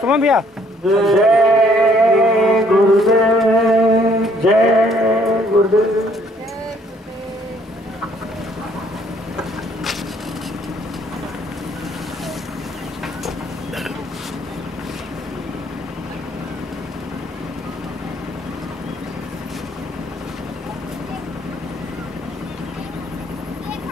सुमन भैया जय गुरुदेव, जय गुरुदेव।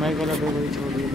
मैं बोला दो बजे छोड़ दिए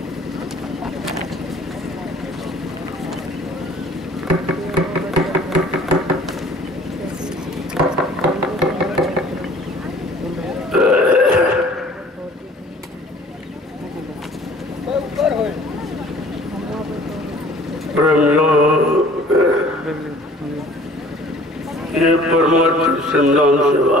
ये परमार्थ संदान सेवा,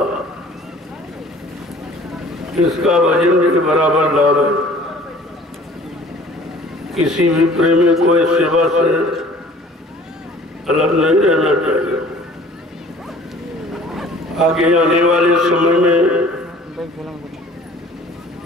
इसका भजन के बराबर लाभ है। किसी भी प्रेमी को इस सेवा से अलग नहीं रहना चाहिए। आगे आने वाले समय में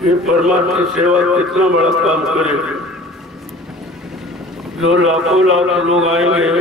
ये परमात्मा की सेवा कितना बड़ा काम करेगी। जो लाखों लाख लोग आएंगे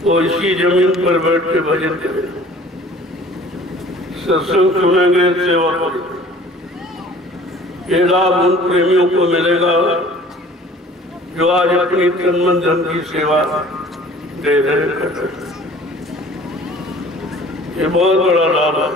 वो इसी जमीन पर बैठ के भजन करेंगे, सत्संग सुनेंगे, सेवा करेंगे। ये लाभ उन प्रेमियों को मिलेगा जो आज अपनी तन मन धन की सेवा दे रहे हैं। ये बहुत बड़ा लाभ है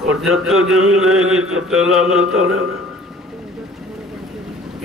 और जब तक जमीन रहेगी तब तक लाभ मिलता रहेगा।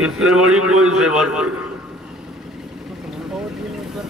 इससे बड़ी कोई सेवा नहीं।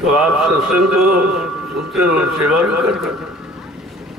तो आप सत्संग को सुनते रहो, सेवा भी करते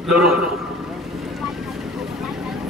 जरूर।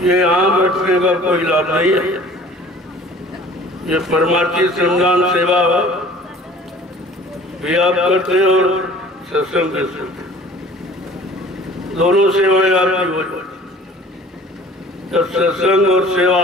ये यहाँ बैठने का कोई लाभ नहीं है। ये परमार्थी संदान सेवा भी आप करते हैं और सत्संग भी सुनते, दोनों सेवाएं आपकी हो जाती। जब सत्संग और सेवा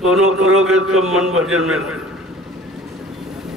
दोनों करोगे तो मन भजन में रहे।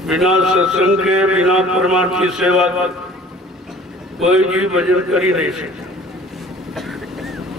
बिना सत्संग के, बिना परमार्थी सेवा के कोई भी भजन कर ही नहीं सकता।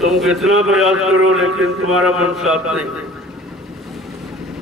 तुम कितना प्रयास करो लेकिन तुम्हारा मन साफ नहीं,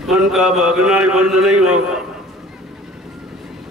मन का भागना ही बंद नहीं होगा।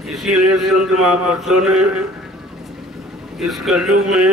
इसीलिए संत महापुरुषों ने इस कलयुग में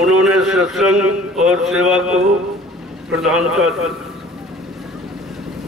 उन्होंने सत्संग और सेवा को प्रधानता दी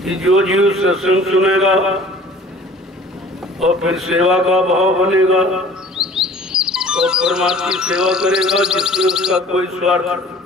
कि जो जीव सत्संग सुनेगा और फिर सेवा का भाव बनेगा और परमात्मा की सेवा करेगा जिसमें उसका कोई स्वार्थ नहीं,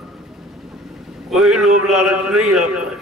कोई लोभ लालच नहीं आता है।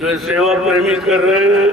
जो सेवा प्रेमी कर रहे हैं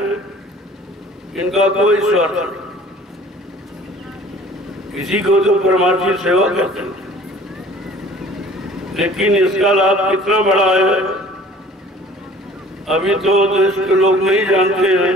इनका कोई स्वार्थ नहीं। किसी को तो परमात्मा की सेवा करते हैं, लेकिन इसका लाभ कितना बड़ा है अभी तो देश के लोग नहीं जानते हैं,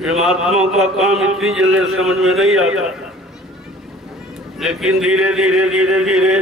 ये महात्माओं का काम इतनी जल्दी समझ में नहीं आता, लेकिन धीरे धीरे धीरे धीरे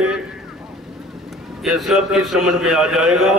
ये सब की समझ में आ जाएगा।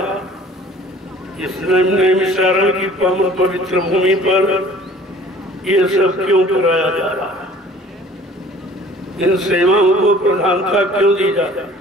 इस नैमिषारण्य की पावन पवित्र भूमि पर ये सब क्यों कराया जा रहा है, इन सेवाओं को प्रधानता क्यों दी जा रही है,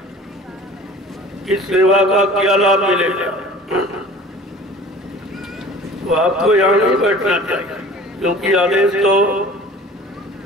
इस सेवा का क्या लाभ मिलेगा। तो आपको यहाँ नहीं बैठना चाहिए, क्योंकि आदेश तो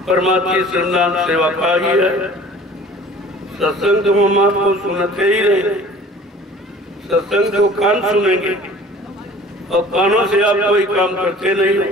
परमात्मा श्रमदान सेवा का ही है। सत्संग तो हम आपको सुनते ही रहे, सत्संग तो कान सुनेंगे और कानों से आप कोई काम करते नहीं हो,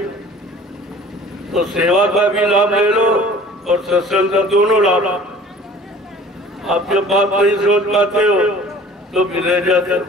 तो सेवा का भी लाभ ले लो और सत्संग का दोनों लाभ। आप जब बात नहीं समझ पाते हो तो फिर रह जाते हो,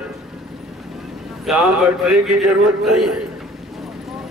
यहाँ बैठने की जरूरत नहीं है।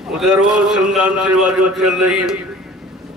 उधर वो श्रमदान सेवा जो चल रही है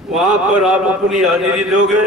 वहां पर आप अपनी हाजिरी दोगे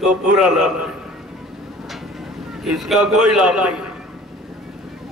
तो पूरा लाभ है, इसका कोई लाभ नहीं।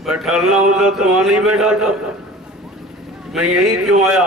बैठाना होता तो वहां नहीं बैठा था, मैं यही क्यों आया,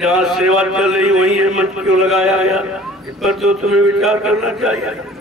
जहाँ सेवा चल रही वहीं ये मंच क्यों लगाया गया, इस पर तो तुम्हें विचार करना चाहिए।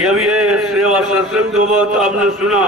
अब ये सेवा सत्संग तो बहुत आपने सुना,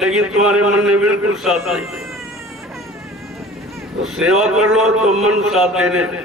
लेकिन तुम्हारे मन ने बिल्कुल साथ नहीं दिया। तो सेवा कर लो तो मन साथ देने दे,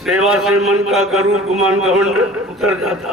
सेवा से मन का गरुड़ गुमान घमंड उतर जाता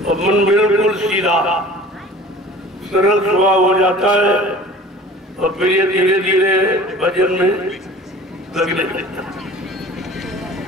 और मन बिल्कुल सीधा सरल स्वभाव हो जाता है, और फिर ये धीरे धीरे भजन में लगने लगता।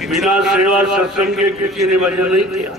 बिना सेवा सत्संग के किसी ने भजन नहीं किया।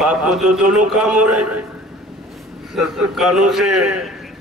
आपको तो दोनों काम हो रहे हैं, कानों से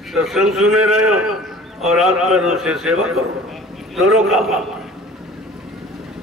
सत्संग सुने रहे हो और आप पैरों से सेवा करो, दोनों काम आप,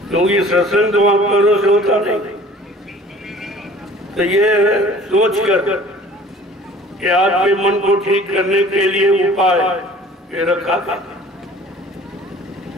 क्योंकि सत्संग तो आप पैरों से होता नहीं। तो ये सोच कर कि आपके मन को ठीक करने के लिए उपाय ये रखा था।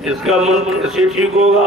इसका मन कैसे ठीक होगा,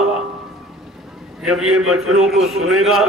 जब ये बच्चों को सुनेगा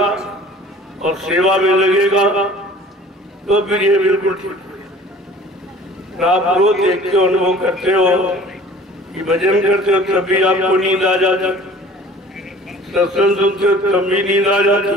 और सेवा में लगेगा तो फिर ये बिल्कुल ठीक होगा। आप रोज देखते हो, अनुभव करते हो कि भजन करते हो तब भी आपको नींद आ जाती, सत्संग सुनते हो तब भी नींद आ जाती,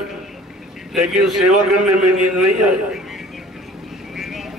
लेकिन सेवा करने में नींद नहीं आ जाती।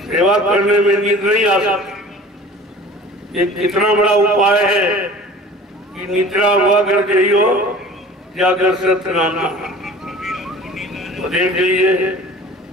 सेवा करने में नींद नहीं आ सकती। एक कितना बड़ा उपाय है कि निद्रा हुआ कर जाइयो जाकर सत्यनारायण, तो देख लीजिए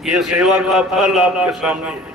ये सेवा का फल आपके सामने है।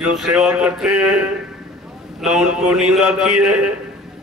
जो सेवा करते हैं न उनको नींद आती है,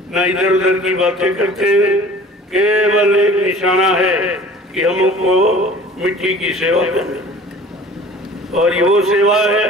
न इधर उधर की बातें करते हैं, केवल एक निशाना है कि हमको मिट्टी की सेवा करनी, और ये वो सेवा है,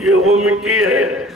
ये वो मिट्टी है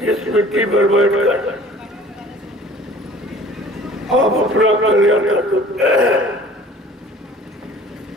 इस मिट्टी पर बैठकर आप अपना कल्याण कर दो,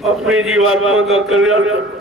अपनी जीवात्मा का कल्याण कर दो।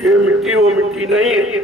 ये मिट्टी वो मिट्टी नहीं है,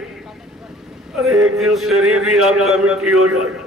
अरे एक दिन शरीर भी आपका मिट्टी हो जाएगा।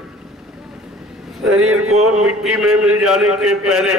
शरीर को मिट्टी में मिल जाने के पहले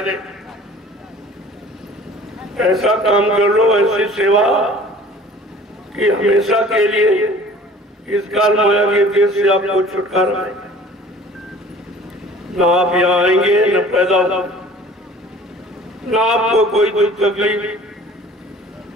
ऐसा काम कर लो, ऐसी सेवा कि हमेशा के लिए इस काल माया के देश से आपको छुटकारा है। न आप यहाँ आएंगे न पैदा हो, न आपको कोई दुख तकलीफ,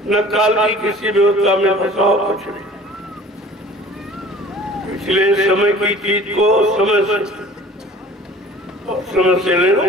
न काल की किसी व्यवस्था में फंसाओ, कुछ नहीं। इसलिए समय की चीज को समय से ले लो।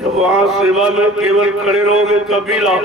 जब वहां सेवा में केवल खड़े रहोगे तभी लाभ,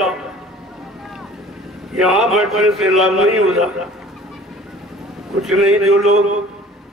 यहाँ बैठने से लाभ नहीं हो जाता। कुछ नहीं, जो लोग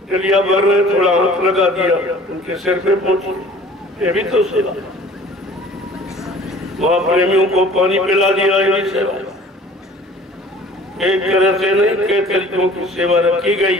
जलिया भर रहे थोड़ा हाथ लगा दिया उनके सिर पे पहुंचे, ये भी तो सेवा। वहां प्रेमियों को पानी पिला दिया, ये भी सेवा। एक तरह से नहीं, कई तरीकों की सेवा रखी गई,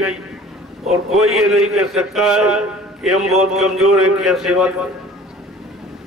और कोई ये नहीं कह सकता है कि हम बहुत कमजोर हैं, क्या सेवा करें।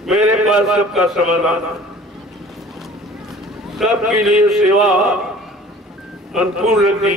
मेरे पास सबका समाधान, सबके लिए सेवा अनुकूल रख दी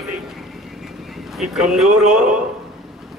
कि कमजोर हो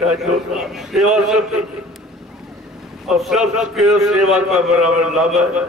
चाहे जो सेवा सबके और सबके सेवा का बराबर लाभ है।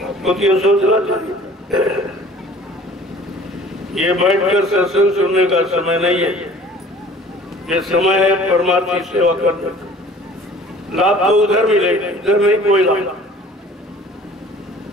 आपको तो ये सोचना चाहिए, ये बैठकर सत्संग सुनने का समय नहीं है, ये समय है परमात्मा की सेवा करने का। लाभ तो उधर मिलेगा, इधर नहीं कोई लाभ।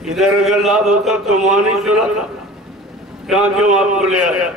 इधर अगर लाभ होता तो वहां नहीं सुना था, यहाँ क्यों आपको ले आया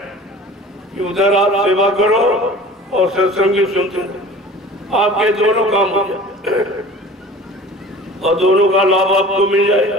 कि उधर आप सेवा करो और सत्संग सुनते हो, आपके दोनों काम हो जाए और दोनों का लाभ आपको मिल जाएगा।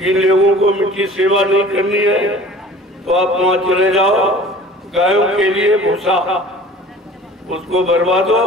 इन लोगों को मीठी सेवा नहीं करनी है तो आप वहां चले जाओ, गायों के लिए भूसा उसको बर्बाद दो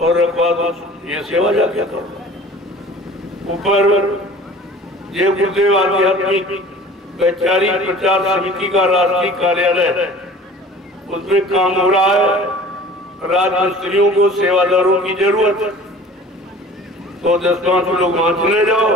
और रखवा दो, ये सेवा जाके करो। ऊपर जय गुरुदेव आध्यात्मिक वैचारिक प्रचार समिति का राष्ट्रीय कार्यालय, उसमें काम हो रहा है। राजमिस्त्रियों को सेवादारों की जरूरत है, तो 10-5 लोग वहां चले जाओ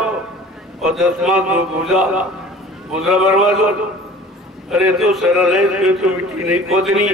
और 10-5 लोग भूसा बर्बाद दो। अरे तो सरल है, इसमें तो मिट्टी नहीं खोदनी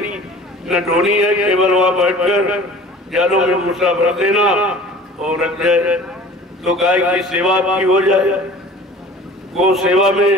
न ढोनी है, केवल वहां बैठकर जालों में भूसा भर देना और रख जाए तो गाय की सेवा आपकी हो जाए, गौ सेवा में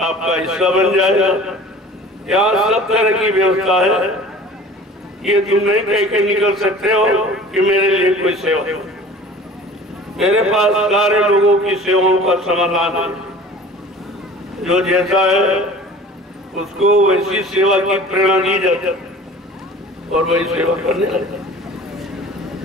आपका हिस्सा बन जाएगा। यहाँ सब तरह की व्यवस्था है, ये तुम नहीं कह के निकल सकते हो कि मेरे लिए कोई सेवा हो। मेरे पास सारे लोगों की सेवाओं का समाधान है, जो जैसा है उसको वैसी सेवा की प्रेरणा दी जाती और वही सेवा करने लगता।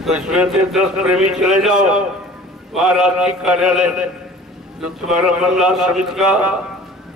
तो इसमें से 10 प्रेमी चले जाओ वहाँ राष्ट्रीय कार्यालय जो तुम्हारा मंडल समिति का,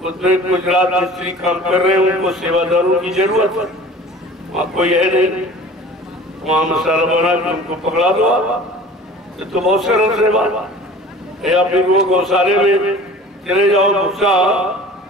उसमें गुजरात मिस्त्री काम कर रहे हैं, उनको सेवादारों की जरूरत है। वहाँ कोई है नहीं, वहाँ मसाला बना के उनको पकड़ा दो आप, तो बहुत सरल सेवा। या फिर वो गौशाले में चले जाओ, भूसा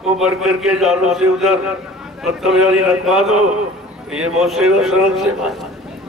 को भर करके जालों से उधर मतलब रखवा दो, ये बहुत सरल सेवा।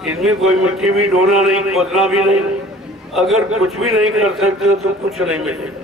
इनमें कोई मिट्टी भी ढोना नहीं, खोदना भी नहीं। अगर कुछ भी नहीं कर सकते तो कुछ नहीं मिलेगा।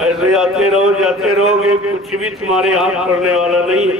ऐसे आते रहोगे, कुछ भी तुम्हारे हाथ पड़ने वाला नहीं है।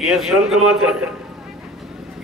ये संत मत है।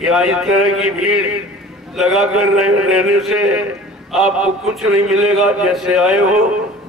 यहाँ इस तरह की भीड़ लगा कर रहने से आपको कुछ नहीं मिलेगा। जैसे आए हो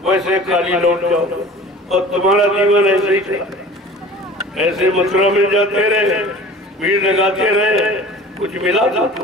वैसे खाली लौट जाओ और तुम्हारा जीवन ऐसे ही चला। ऐसे मथुरा में जाते रहे, भीड़ लगाते रहे, कुछ मिला था तो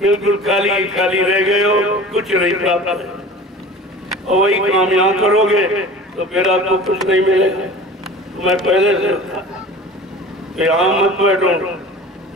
बिल्कुल खाली रह गए हो, कुछ नहीं प्राप्त है। और वही काम यहाँ करोगे तो फिर आपको कुछ नहीं मिलेगा। तो मैं पहले से तो यहाँ मत बैठो,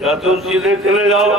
या तो सीधे चले जाओ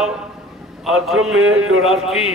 आश्रम में जो राष्ट्रीय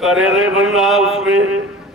कार्यालय बन रहा है, उसमें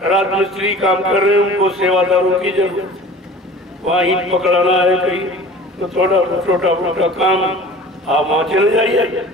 राजमिस्त्री काम कर रहे हैं, उनको सेवादारों की जरूरत। वहाँ ईंट पकड़ाना है कहीं तो छोटा मोटा काम आप वहाँ चले जाइए,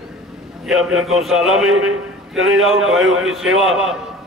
या फिर गौशाला में चले जाओ, गायों की सेवा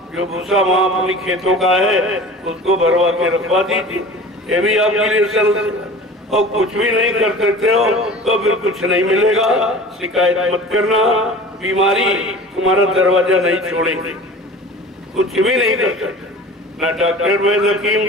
जो भूसा वहाँ अपनी खेतों का है उसको भरवा के रखवा दीजिए, ये भी आपके लिए सरल। और कुछ भी नहीं कर सकते हो तो फिर कुछ नहीं मिलेगा। शिकायत मत करना, बीमारी तुम्हारा दरवाजा नहीं छोड़ेगी। कुछ भी नहीं कर सकते, न डॉक्टर वैद्य हकीम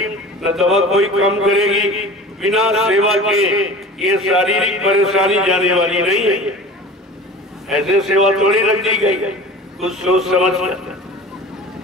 न दवा कोई काम करेगी। बिना सेवा के ये शारीरिक परेशानी जाने वाली नहीं है। ऐसे सेवा थोड़ी रख दी गई, कुछ सोच समझ कर।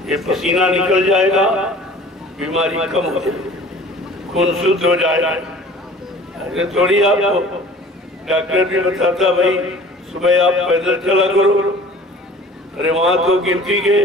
ये पसीना निकल जाएगा, बीमारी कम हो जाएगी, खून शुद्ध हो जाएगा। ऐसे थोड़ी आपको डॉक्टर भी बताता भाई सुबह आप पैदल चला करो। अरे वहाँ तो गिनती के,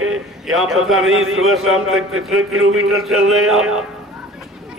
यहाँ पता नहीं सुबह शाम तक कितने किलोमीटर चल रहे हैं आप।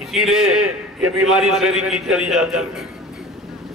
इसीलिए ये बीमारी शरीर की चली जाती है।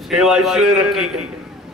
सेवा इसलिए रखी गई,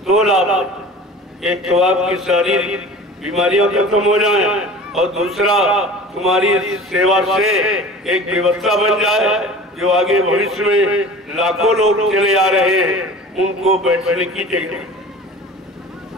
2 लाभ। एक तो आपकी शारीरिक बीमारियां खत्म हो जाए और दूसरा तुम्हारी सेवा से एक व्यवस्था बन जाए जो आगे भविष्य में लाखों लोग चले आ रहे हैं, उनको बैठने की जगह।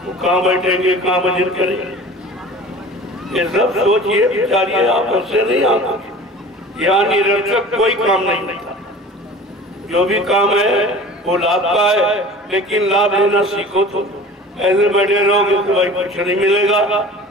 वो कहाँ बैठेंगे, कहाँ भजन करेंगे, ये सब सोचिए, विचारिए। आप उससे नहीं आना, यहाँ निरर्थक कोई काम नहीं होता। जो भी काम है वो लाभ का है, लेकिन लाभ लेना सीखो तो। ऐसे बैठे रहोगे तो भाई कुछ नहीं मिलेगा।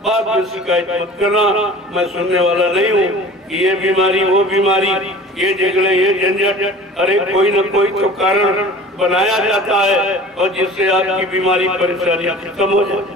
बाद में शिकायत मत करना, मैं सुनने वाला नहीं हूँ कि ये बीमारी वो बीमारी, ये झगड़े ये झंझट। अरे कोई न कोई तो कारण बनाया जाता है और जिससे आपकी बीमारी परेशानियां खत्म हो जाए,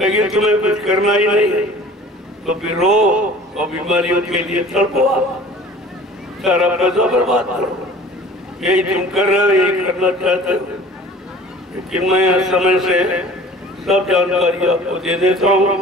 लेकिन तुम्हें कुछ करना ही नहीं है तो फिर रो और बीमारियों के लिए तड़पो, सारा पैसा बर्बाद करो। यही तुम कर रहे हो, यही करना चाहते हो। लेकिन मैं समय से सब जानकारी आपको दे देता हूँ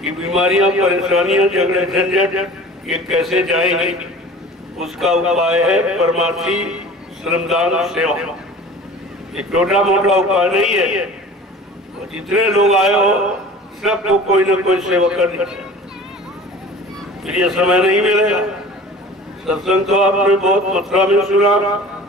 कि बीमारियां परेशानियां झगड़े झंझट ये कैसे जाएंगी। उसका उपाय है परमार्थी श्रमदान सेवा। ये छोटा मोटा उपाय नहीं है। और जितने लोग आए हो सबको कोई न कोई सेवा करनी चाहिए। फिर ये समय नहीं मिलेगा। सत्संग तो आपने बहुत मथुरा में सुना,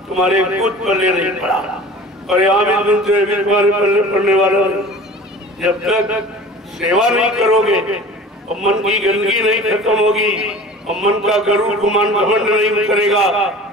तुम्हारे कुछ पल्ले नहीं पड़ा, और यहाँ भी तुम्हारे पल्ले पड़ने वाला नहीं। जब तक सेवा नहीं करोगे और मन की गंदगी नहीं खत्म होगी और मन का गरुड़ गुमान घमंड नहीं उतरेगा,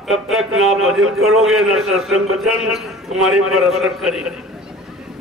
तब तक ना भजन करोगे न सत्संग वचन तुम्हारे पर असर करेगा।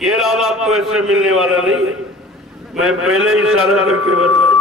ये लाभ आपको ऐसे मिलने वाला नहीं है। मैं पहले ही इशारा करके बता,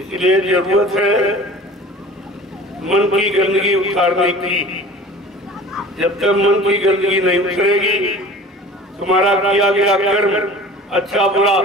इसलिए जरूरत है मन की गंदगी उतारने की। जब तक मन की गंदगी नहीं उतरेगी, तुम्हारा किया गया कर्म अच्छा बुरा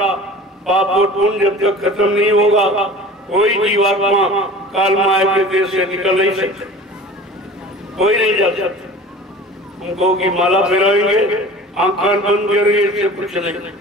पाप और पुण्य जब तक खत्म नहीं होगा, कोई जीवात्मा काल माया के देश से निकल नहीं सकता, कोई नहीं जा सकता। उनको की माला फेराएंगे, आंख कान बंद करेंगे, इससे कुछ नहीं,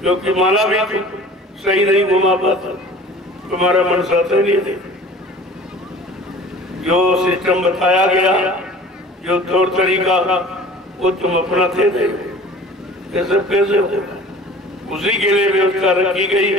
क्योंकि माला भी सही नहीं घुमा पाता, तुम्हारा मन साथ नहीं दे। जो सिस्टम बताया गया, जो तौर तरीका, वो तुम अपना दे दे, कैसे होगा, उसी के लिए व्यवस्था रखी गई।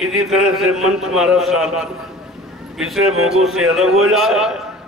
इसी तरह से मन तुम्हारा शांत विषय भोगों से अलग हो जाए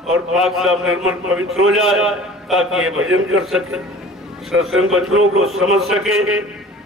और पाक साफ निर्मल पवित्र हो जाए, ताकि ये भजन कर सके, सत्संग वचनों को समझ सके,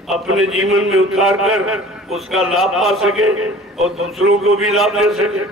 अपने जीवन में उतार कर उसका लाभ पा सके और दूसरों को भी लाभ दे सके।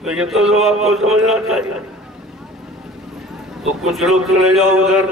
तो ये तो आपको समझना चाहिए। तो कुछ लोग चले जाओ उधर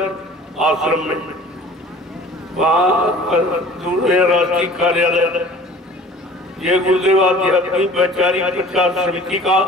आश्रम में, वहाँ दूर है राष्ट्रीय कार्यालय, ये गुरुदेव आध्यात्मिक वैचारिक प्रचार समिति का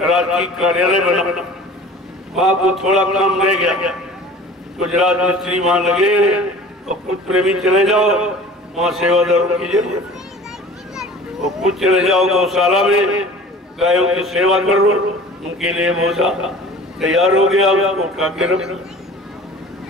राष्ट्रीय कार्यालय बना। वहाँ को थोड़ा काम रह गया, गुजरात मिस्त्री वहाँ लगे और कुछ प्रेमी चले जाओ, वहाँ सेवादारों की जरूरत है। और कुछ चले जाओ गौशाला में, गायों की सेवा कर लो, उनके लिए भोजा तैयार हो गया, उसको उठा के रख।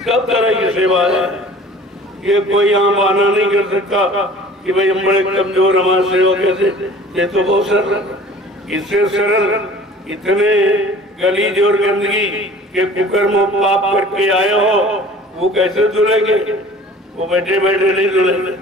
सब तरह की सेवा है। ये कोई यहाँ बहाना नहीं कर सकता कि भाई हम बड़े कमजोर, हमारी सेवा कैसे। ये तो बहुत सरल, इससे सरल इतने गलीज और गंदगी के कुकर्म पाप करके आए हो, वो कैसे धुलेंगे? वो बैठे बैठे नहीं धुलेंगे।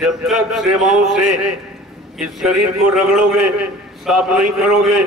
जब तक सेवाओं से इस शरीर को रगड़ोगे, साफ नहीं करोगे,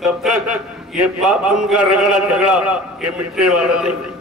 तब तक ये पाप उनका रगड़ा झगड़ा ये मिटने वाला नहीं,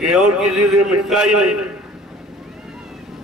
ये और किसी से मिटता ही नहीं।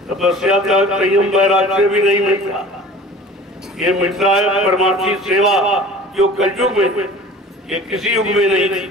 तपस्या का संयम बैराग से भी नहीं मिटता, ये मिटता है परमार्थी सेवा, जो कलयुग में, ये किसी युग में नहीं थी।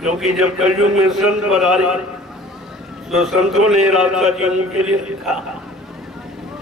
क्योंकि जब कलयुग में संत पधारे तो संतों ने रास्ता जीवन के लिए लिखा,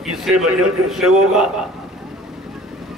इससे भजन कैसे होगा,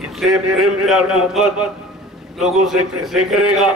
इससे प्रेम प्यार मोहब्बत लोगों से कैसे करेगा,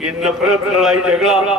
ये नफरत लड़ाई झगड़ा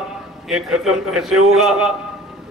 ये खत्म कैसे होगा,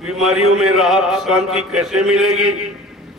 बीमारियों में राहत शांति कैसे मिलेगी।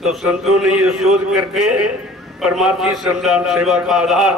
तो संतों ने ये शोध करके परमार्थी श्रमदान सेवा का आधार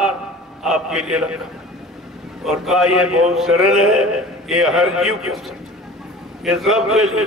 आपके लिए रखा और कहा ये बहुत सरल है, ये हर जीव के सकते, ये सब के लिए,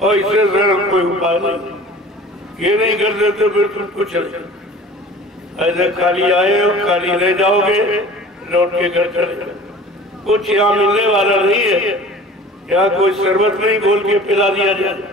और इससे सरल कोई उपाय नहीं। ये नहीं कर देते फिर तुम कुछ नहीं, ऐसे खाली आए हो खाली रह जाओगे, लौट के घर चले जाओ। कुछ यहाँ मिलने वाला नहीं है, यहाँ कोई शरबत नहीं बोल के पिला दिया जाए।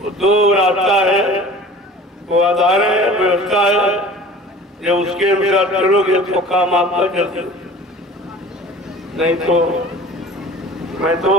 वो दो रास्ता है, वो आधार है, व्यवस्था है, जब उसके अनुसार चलोगे तो काम आपका जल्दी। नहीं तो मैं तो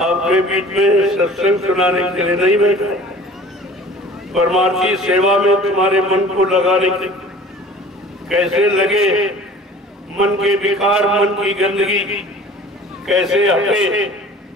आपके बीच में सत्संग सुनाने के लिए नहीं बैठा, परमार्थी सेवा में तुम्हारे मन को लगाने के, कैसे लगे मन के विकार, मन की गंदगी कैसे हटे,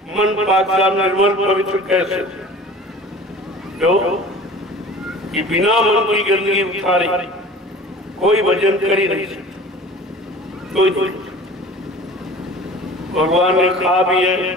मन पाकसार निर्मल पवित्र कैसे जो कि बिना मन की गंदगी उतारे कोई भजन कर ही नहीं सकता। कोई भगवान ने कहा भी है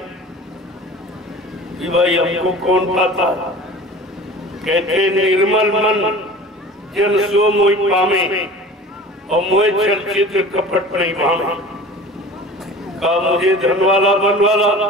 कि भाई हमको कौन पाता, कहते निर्मल मन जन सो मोहि पामे और मोह चलचित्र कपट नहीं भावे। कहा मुझे धन वाला बन वाला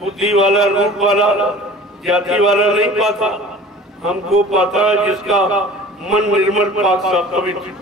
बुद्धि वाला रूप वाला जाति वाला नहीं पाता, हमको पाता है जिसका मन निर्मल पाक सा पवित्र।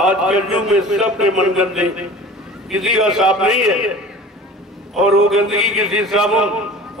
आज के युग में सबके मन गंदे, किसी का साफ नहीं है और वो गंदगी किसी साबुन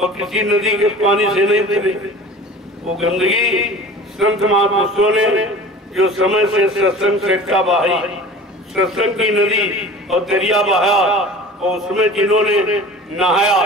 और किसी नदी के पानी से नहीं मिले। वो गंदगी संत महापुरुषों ने जो समय से सत्संग शिक्षा बहाई, सत्संग की नदी और दरिया बहाया और उसमें जिन्होंने नहाया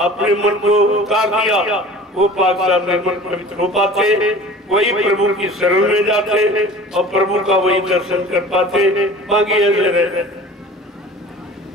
अपने मन को उतार दिया, वो पाक साफ निर्मल पवित्र हो पाते, वही प्रभु की शरण में जाते और प्रभु का वही दर्शन कर पाते, बाकी ऐसे रहते।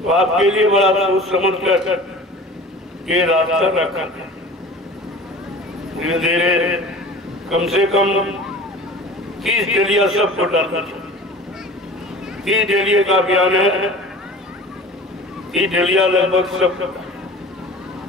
तो आपके लिए बड़ा सोच समझ कर ये रास्ता रखा, धीरे धीरे कम से कम 30 डेलिया सबको डालना चाहिए। 30 डेलिया का अभियान है, 30 डेलिया लगभग सब,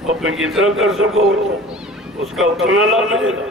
और फिर जितना कर सको उसका उतना लाभ मिलेगा।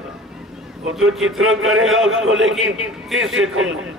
वो तो जितना करेगा उसको, लेकिन 30 से कम नहीं।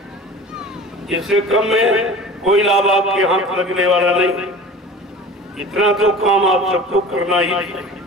इससे कम में कोई लाभ आपके हाथ लगने वाला नहीं। इतना तो काम आप सबको करना ही चाहिए।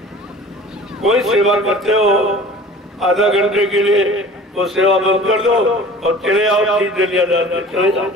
कोई सेवा करते हो आधा घंटे के लिए, वो सेवा बंद कर दो और चले आओ 30 डेलिया डाल के चले जाओ,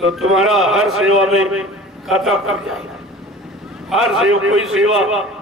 तो तुम्हारा हर सेवा में खाता कर जाएगा। हर सेवा, कोई सेवा,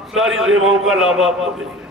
सारी सेवाओं का लाभ आपको मिलेगा।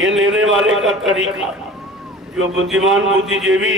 ये लेने वाले का तरीका, जो बुद्धिमान बुद्धिजीवी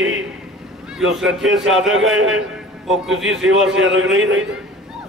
जो सच्चे साधक है वो किसी सेवा से अलग नहीं रहते,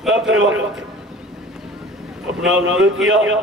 सब सेवा करते। अपना उन्होंने किया,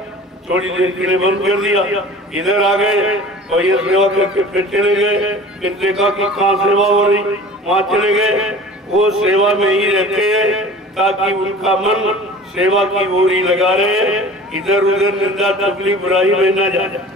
थोड़ी देर के लिए बंद कर दिया, इधर आ गए और ये सेवा करके फिर चले गए, फिर देखा कि कहाँ सेवा हो रही, वहाँ चले गए। वो सेवा में ही रहते हैं ताकि उनका मन सेवा की ओर ही लगा रहे, इधर उधर निंदा चुगली बुराई में न जा जाए।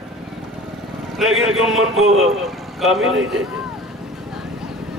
लेकिन तुम मन को काम ही नहीं देते,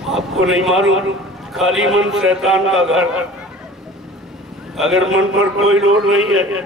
आपको नहीं मालूम खाली मन शैतान का घर। अगर मन पर कोई लोड नहीं है,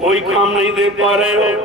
कोई काम नहीं दे पा रहे हो,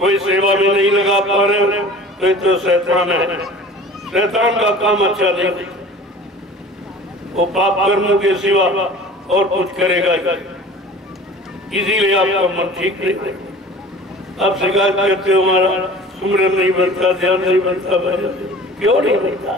कोई सेवा में नहीं लगा पा रहे हो, तो ये तो शैतान है। शैतान का काम अच्छा नहीं, वो पाप कर्मों के सिवा और कुछ करेगा ही। इसीलिए आपका मन ठीक नहीं रहेगा। आप शिकायत करते हो हमारा सुमरन नहीं बनता, ध्यान नहीं बनता, क्यों नहीं बनता?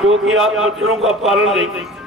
क्योंकि आप वचनों का पालन नहीं करते।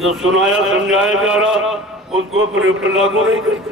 जो सुनाया समझाया जा रहा उसको अपने ऊपर लागू नहीं करते।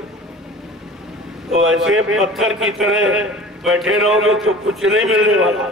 तो ऐसे पत्थर की तरह बैठे रहोगे तो कुछ नहीं मिलने वाला।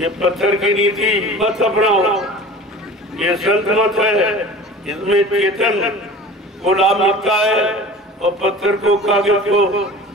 ये पत्थर की नीति मत अपनाओ, ये संत मत है, इसमें चेतन को लाभ मिलता है और पत्थर को, कागज को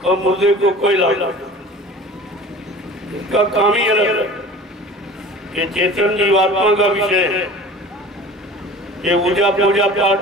और मुर्दे को कोई लाभ नहीं। इसका काम ही अलग है। ये चेतन जीवात्मा का विषय है। ये पूजा पूजा पाठ,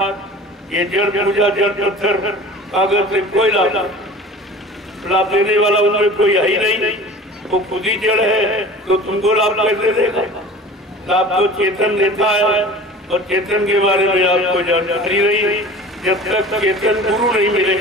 ये जड़ पूजा जड़ पत्थर कागज से कोई लाभ नहीं। लाभ देने वाला उनमें कोई है ही नहीं। वो खुद ही जड़ है तो तुमको लाभ कैसे देगा? लाभ तो चेतन देता है और चेतन के बारे में आपको जानकारी नहीं जब तक चेतन गुरु नहीं मिले।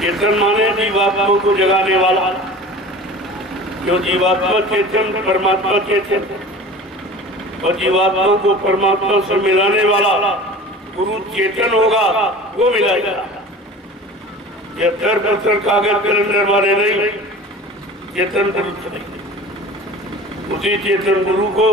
चेतन माने जीवात्मा को जगाने वाला, जो जीवात्मा चेतन परमात्मा चेतन और जीवात्मा को परमात्मा से मिलाने वाला गुरु चेतन होगा, वो मिलाएगा। ये दर पत्थर कागज कैलेंडर वाले नहीं, चेतन गुरु नहीं। उसी चेतन गुरु को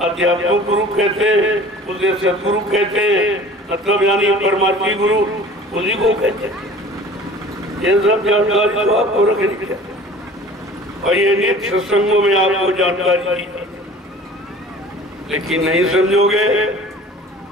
अध्यात्म गुरु कहते हैं, उसे सदगुरु कहते हैं, मतलब यानी परमार्थी गुरु उसी को कहते हैं। ये सब जानकारी तो आपको रखनी चाहिए और ये नित्य सत्संगों में आपको जानकारी दी। लेकिन नहीं समझोगे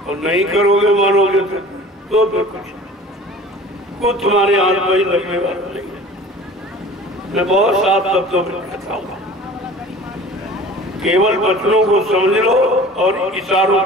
और नहीं करोगे, मानोगे तो फिर कुछ तुम्हारे हाथ में ही लगने वाला नहीं है। मैं बहुत साफ शब्दों में कहता हूँ, केवल वचनों को समझ लो और इशारों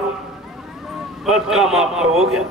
बस काम आपका हो गया।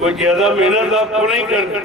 कोई ज्यादा मेहनत आपको नहीं करनी,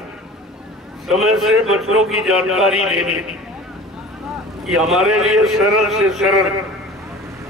समय से बच्चों की जानकारी लेनी कि हमारे लिए सरल से सरल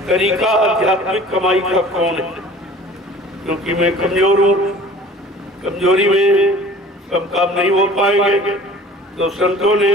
तरीका आध्यात्मिक कमाई का कौन है। क्योंकि मैं कमजोर हूँ, कमजोरी में सब काम नहीं हो पाएंगे, तो संतों ने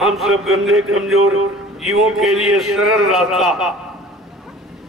हम सब गंदे कमजोर जीवों के लिए सरल रास्ता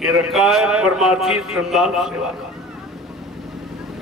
ये रखा है, परमार्थी संतान सेवा का।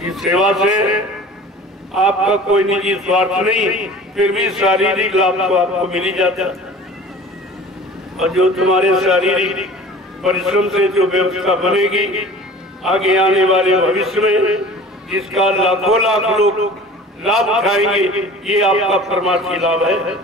इस सेवा से आपका कोई निजी स्वार्थ नहीं, फिर भी शारीरिक लाभ तो आपको मिल ही जाता है। और जो तुम्हारे शारीरिक परिश्रम से जो व्यवस्था बनेगी आगे आने वाले भविष्य में, जिसका लाखों लाख लोग लाभ उठाएंगे, ये आपका परमार्थी लाभ है।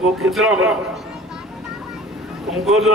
वो कितना बड़ा, उनको तो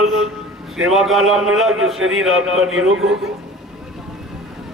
सेवा का लाभ मिला कि शरीर आपका निरोग हो,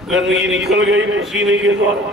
गंदगी निकल गई पसीने के द्वारा,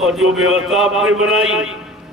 और जो व्यवस्था आपने बनाई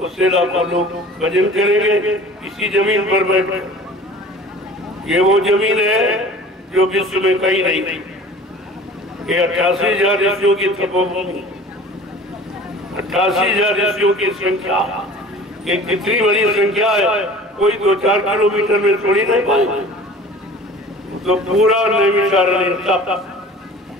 उससे लाखों लोग भजन करेंगे इसी जमीन पर बैठ। ये वो जमीन है जो विश्व में कहीं नहीं। ये 88,000 ऋषियों की तपोभूमि, 88,000 ऋषियों की संख्या, ये कितनी बड़ी संख्या है, कोई 2-4 किलोमीटर में थोड़ी नहीं पाएंगे। तो पूरा नैमिषारण्य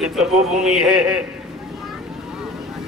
ये तपोभूमि है,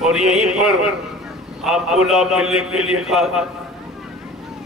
और यहीं पर आपको लाभ मिलने के लिए कहा।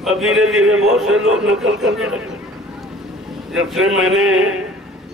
अब धीरे धीरे बहुत से लोग नकल करने लगे। जब से मैंने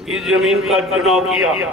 इस जमीन का चुनाव किया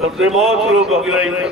तब से बहुत लोग अग्रही थे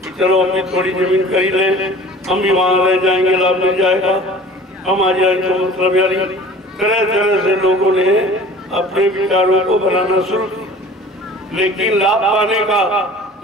कि चलो हम भी थोड़ी जमीन खरीद लें, हम भी वहाँ रह जाएंगे, लाभ मिल जाएगा, हम आ जाएंगे। तो मतलब यारी तरह तरह से लोगों ने अपने विचारों को बनाना शुरू किया, लेकिन लाभ पाने का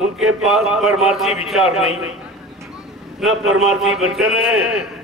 उनके पास परमार्थी विचार नहीं, न परमार्थी वचन है,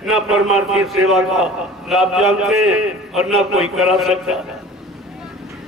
न परमार्थी सेवा का लाभ जानते हैं, और न कोई करा सकता।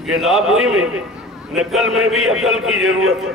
ये लाभ नहीं में, नकल में भी अकल की जरूरत है,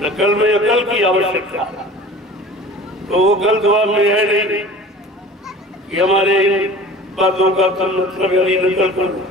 नकल में अकल की आवश्यकता। तो वो गलत जवाब में है नहीं कि हमारे इन बातों का मतलब यानी नकल करो।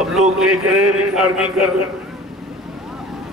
अब लोग देख रहे हैं, विचार भी कर रहे हैं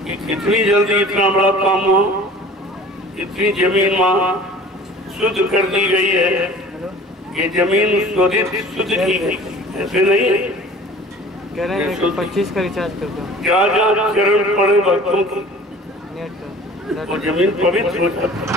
कि कितनी जल्दी इतना बड़ा काम हुआ, इतनी जमीन वहाँ शुद्ध कर दी गई है। ये जमीन शोधित शुद्ध की गई, ऐसे नहीं है। कह रहे हैं 25 का रिचार्ज कर दो। जहाँ जहाँ चरण पड़े भक्तों की वो जमीन पवित्र हो जाती है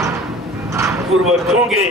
पूर्व भक्तों के।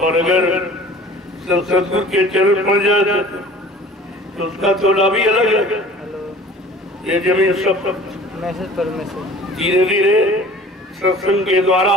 और अगर सदगुरु के चरण पड़ जाए तो उसका तो लाभ ही अलग है। ये जमीन सब धीरे धीरे सत्संग के द्वारा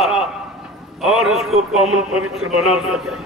और उसको पावन पवित्र बना दिया।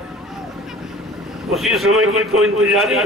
उसी समय की तो इंतजारी है,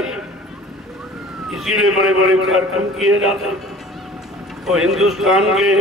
इसीलिए बड़े बड़े कार्यक्रम किए जाते हैं। और हिंदुस्तान के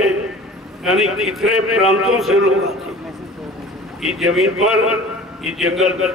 यानी कितने प्रांतों से लोग आते इस जमीन पर, इस जंगल पर।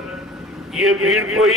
ये भीड़ कोई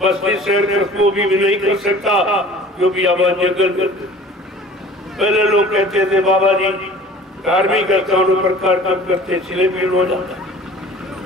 बस्ती शहर कस्बों भी नहीं कर सकता जो भी आवाज जंगल कर। पहले लोग कहते थे बाबा जी धार्मिक स्थानों पर कार्यक्रम करते इसलिए भीड़ हो जाता,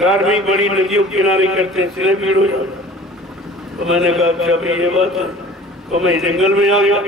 धार्मिक बड़ी नदियों किनारे करते इसलिए भीड़ हो जाता। तो मैंने कहा अच्छा भाई ये बात है, तो मैं जंगल में आ गया।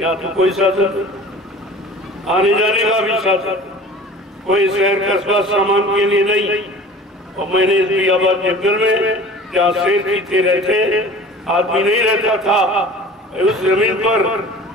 यहाँ तो कोई साधन, आने जाने का भी साधन, कोई शहर कस्बा सामान के लिए नहीं। और मैंने इस बियाबाद जंगल में जहाँ शेर चीते रहते, आदमी नहीं रहता था, उस जमीन पर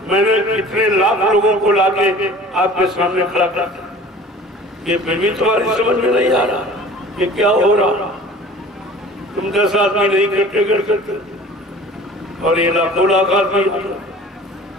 मैंने कितने लाख लोगों को लाके आपके सामने खड़ा कर। ये फिर भी तुम्हारी समझ में नहीं आ रहा ये क्या हो रहा। तुम 10 आदमी नहीं इकट्ठे कर सकते, और ये लाखों लाख आदमी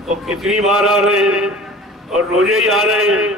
और कितनी बार आ रहे हैं, और रोजे ही आ रहे हैं।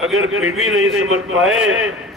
अगर फिर भी नहीं समझ पाए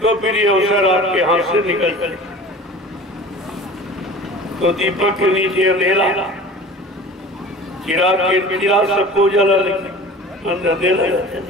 तो फिर ये अवसर आपके हाथ से निकल जाए। तो दीपक के नीचे अंधेरा, चिराग के चिराग सबको जला, लेकिन अंधेरा रहता है।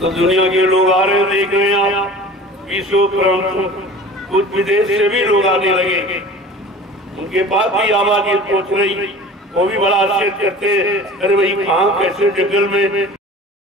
तो दुनिया के लोग आ रहे हैं, देख रहे हैं आप, विश्व प्रांतों कुछ विदेश से भी लोग आने लगे। उनके पास भी आवाज ये पहुंच रही, वो भी बड़ा आश्चर्य करते हैं, अरे भाई कहाँ कैसे जंगल में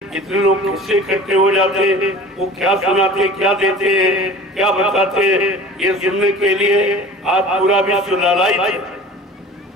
इतने लोग किससे इकट्ठे हो जाते हैं, वो क्या सुनाते, क्या देते हैं, क्या बताते हैं, ये सुनने के लिए आज पूरा विश्व लालायित है।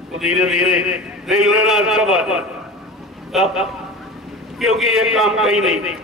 तो धीरे धीरे देख लेना अच्छा बात है। क्योंकि ये काम कहीं नहीं।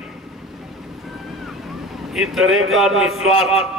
इस तरह का निस्वार्थ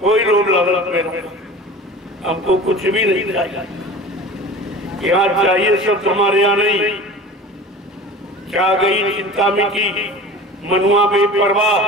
कोई लोग लालच में नहीं, हमको कुछ भी नहीं चाहिए। यहाँ चाहिए सब हमारे यहाँ नहीं। क्या गई चिंता में की मनुआ बेपरवाह,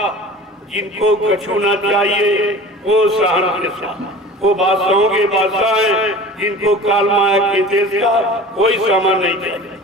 जिनको कछु ना चाहिए वो सहन के साथ, वो बादशाहों के बादशाह हैं जिनको काल माया के देश का कोई सामान नहीं चाहिए।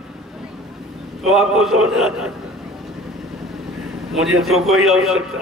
तो आपको समझना चाहिए, मुझे तो कोई आवश्यकता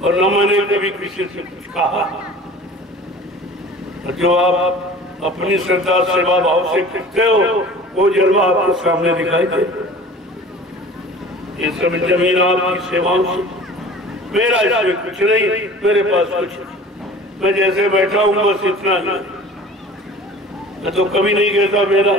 और न मैंने कभी किसी से कुछ कहा। जो आप अपनी श्रद्धा सेवा भाव से करते हो वो जलवा आपके सामने दिखाई दे। ये सब जमीन आपकी सेवाओं से, मेरा इसमें कुछ नहीं, मेरे पास कुछ नहीं। मैं जैसे बैठा हूँ बस इतना ही, मैं तो कभी नहीं कहता मेरा।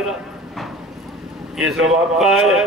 ये सब आपका है,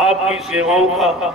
आपकी सेवाओं का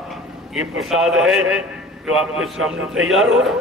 ये प्रसाद है जो आपके सामने तैयार हो रहा।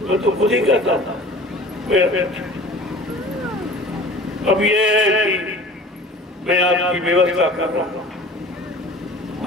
मैं तो खुद ही कहता था। अब ये है कि मैं आपकी व्यवस्था कर रहा हूँ,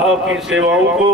आपकी सेवाओं को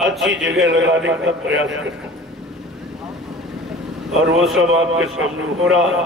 अच्छी जगह लगाने का प्रयास करता हूँ और वो सब आपके सामने हो रहा।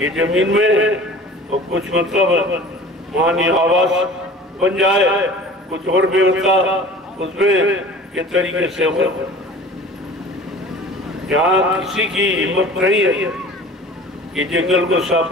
ये जमीन में तो कुछ मतलब मान्य आवास बन जाए, कुछ और व्यवस्था उसमें के तरीके से हो। यहाँ किसी की हिम्मत नहीं है कि जंगल को साफ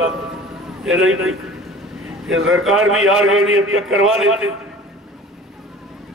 नहीं। ये सरकार भी हार गई, अब तक करवा लेते।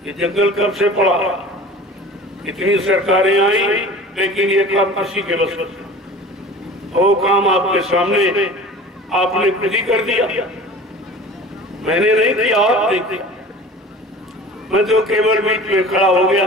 ये जंगल कब से पड़ा, इतनी सरकारें आई लेकिन ये काम किसी के बस में। वो काम आपके सामने आपने खुद ही कर दिया, मैंने नहीं किया, आपने किया। मैं तो केवल बीच में खड़ा हो गया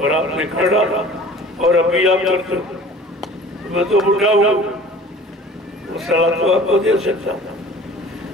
और आपने खड़ा और अभी आप करते हो। मैं तो बुढ़ा हूँ, सलाह तो आपको दे सकता हूँ,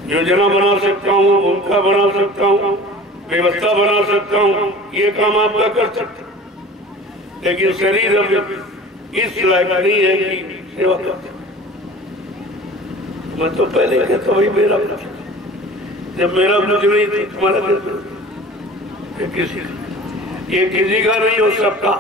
योजना बना सकता हूँ, भूमिका बना सकता हूँ, व्यवस्था बना सकता हूँ, ये काम आपका कर सकता हूँ। लेकिन शरीर अब इस लायक नहीं है कि सेवा करता। मैं तो पहले कहता भाई मेरा कुछ, जब मेरा कुछ नहीं तो तुम्हारा ये किसी का नहीं हो, सबका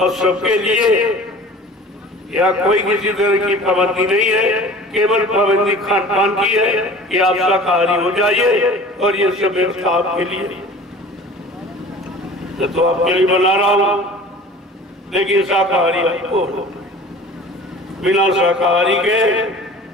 और सबके लिए। या कोई किसी तरह की पाबंदी नहीं है, केवल पाबंदी खान पान की है कि आप शाकाहारी हो जाइए और ये सब व्यवस्था आपके लिए तो आपके लिए बना रहा हूँ। लेकिन शाकाहारी आपको बिना शाकाहारी के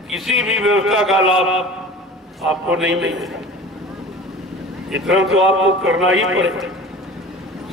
किसी भी व्यवस्था का लाभ आपको नहीं मिलेगा। इतना तो आपको करना ही पड़ेगा,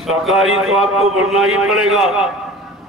शाकाहारी तो आपको बनना ही पड़ेगा।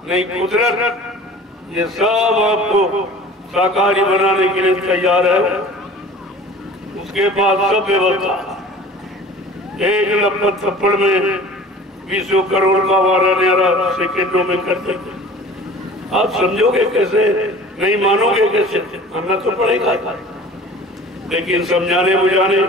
नहीं कुदरत ये सब आपको शाकाहारी बनाने के लिए तैयार है। उसके बाद सब व्यवस्था एक लपट थप्पड़ में 20 करोड़ का वारा न्यारा सेकेंडों में कर देंगे। आप समझोगे कैसे, नहीं मानोगे कैसे, मानना तो पड़ेगा। लेकिन समझाने बुझाने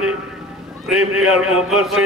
प्रेम प्यार मोहब्बत से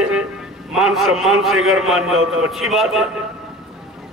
मान सम्मान से अगर मान जाओ तो अच्छी बात है।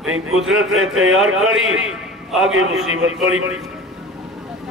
नहीं कुदरत है तैयार करी, आगे मुसीबत पड़ी,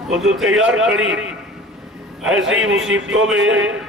वो तो तैयार करी। ऐसी मुसीबतों में,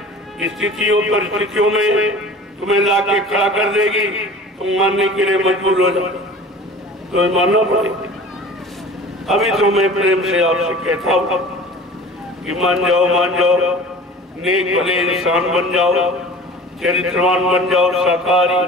स्थितियों परिस्थितियों में तुम्हें लाके खड़ा कर देगी, तुम मानने के लिए मजबूर हो जाओ तो मानना पड़ेगा। अभी तो मैं प्रेम से आपसे कहता हूँ कि मान जाओ, नेक भले इंसान बन जाओ, चरित्रवान बन जाओ, शाकाहारी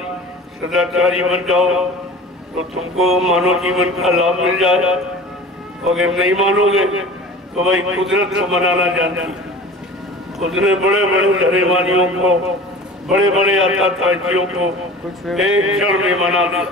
सदाचारी बन जाओ तो तुमको मानव जीवन का लाभ मिल जाए। अगर नहीं मानोगे तो भाई कुदरत को मनाना जानती, उसने बड़े बड़े धरेवानियों को, बड़े बड़े अत्याचारियों को एक क्षण में मना दिया।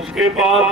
उसके बाद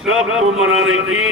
सबको मनाने की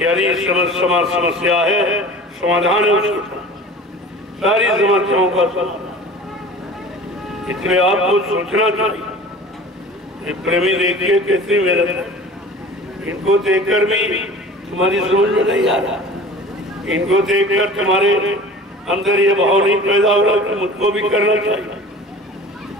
यानी समस्या है, समाधान है उसके सारी समस्याओं का समाधान। इसलिए आपको सोचना चाहिए, प्रेमी देखिए कैसे मेरे, इनको देखकर भी तुम्हारी समझ में नहीं आ रहा, इनको देखकर तुम्हारे अंदर ये भाव नहीं पैदा हो रहा कि मुझको भी करना चाहिए।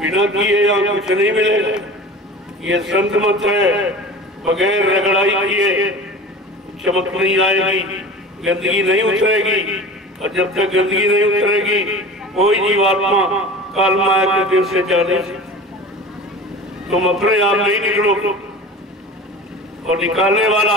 बिना किए यहाँ कुछ नहीं मिलेगा। ये संत मत है, बगैर रगड़ाई किए चमक नहीं आएगी, गंदगी नहीं उतरेगी। और जब तक गंदगी नहीं उतरेगी कोई जीवात्मा काल माया के देश से जा नहीं सकती। तुम अपने आप नहीं निकलो और निकालने वाला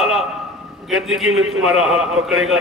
गंदगी में तुम्हारा हाथ पकड़ेगा,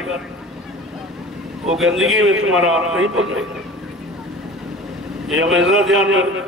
वो गंदगी में तुम्हारा हाथ नहीं पकड़ेगा। ये हमेशा ध्यान में रखना।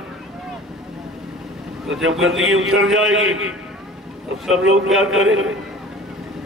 तो जब गंदगी उतर जाएगी तो सब लोग क्या करेंगे?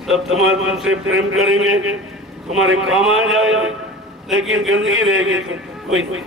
सब तुमसे प्रेम करेंगे, तुम्हारे काम आ जाएंगे, लेकिन गंदगी रहेगी तो कोई नहीं।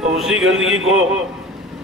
तो उसी गंदगी को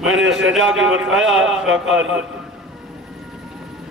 मैंने सजा के बताया साकार,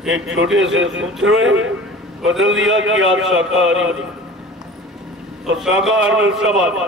एक छोटे से सूत्र में बदल दिया कि आप शाकाहारी। तो शाकाहार में सब आता,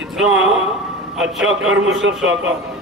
इतना अच्छा कर्म सब शाकाहार,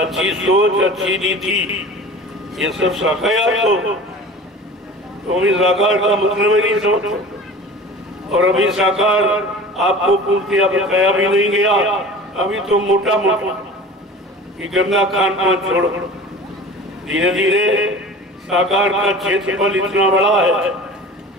अच्छी सोच, अच्छी नीति, ये सब शाकाहार। तो अभी साकार का मतलब ही नहीं समझो। और अभी साकार आपको पूर्तिया बताया भी नहीं गया, अभी तो मोटा मोटा कि गंदा खान पान छोड़ो। धीरे धीरे साकार का क्षेत्रफल इतना बड़ा है,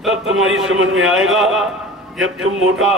तब तुम्हारी समझ में आएगा। जब तुम मोटा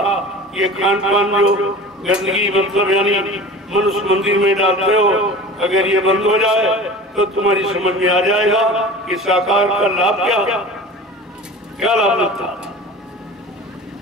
ये खान पान जो गंदगी मतलब यानी मनुष्य मंदिर में डालते हो, अगर ये बंद हो जाए तो तुम्हारी समझ में आ जाएगा कि साकार का लाभ क्या लाभ लगता।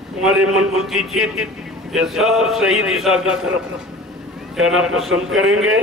तुम्हारे मन बुद्धि चित्त ये सब सही दिशा की तरफ कहना पसंद करेंगे,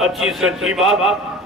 अच्छी सच्ची बात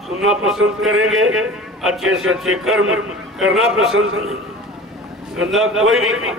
सुनना पसंद करेंगे, अच्छे से अच्छे कर्म करना पसंद करेंगे। गंदा कोई भी,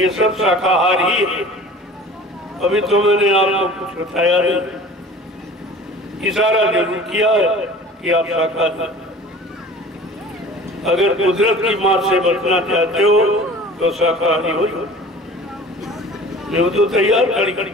ये सब शाकाहार ही है। अभी तो मैंने आपको कुछ बताया नहीं, इशारा जरूर किया है कि आप शाकाहारी। अगर कुदरत की मार से बचना चाहते हो तो शाकाहारी हो जाओ। वो तो तैयार करी,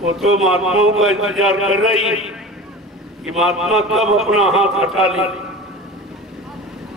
वो तो महात्माओं का इंतजार कर रही है कि महात्मा कब अपना हाथ हटा ले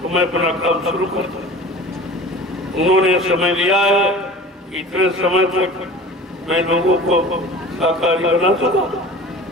तो मैं अपना काम शुरू करता। उन्होंने समय लिया है, इतने समय तक मैं लोगों को शाकाहारी बना दूंगा।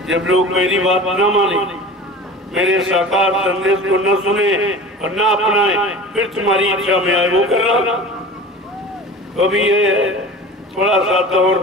जब लोग मेरी बात न माने, मेरे साकार संदेश को न सुने और न अपनाए, फिर तुम्हारी इच्छा में आए वो करना। तो भी ये थोड़ा सा दौर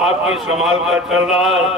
आपकी संभाल का चल रहा है,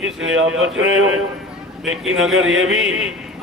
इसलिए आप बच रहे हो। लेकिन अगर ये भी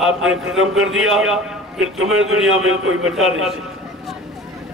आपने खत्म कर दिया, फिर तुम्हें दुनिया में कोई बचा नहीं सकता,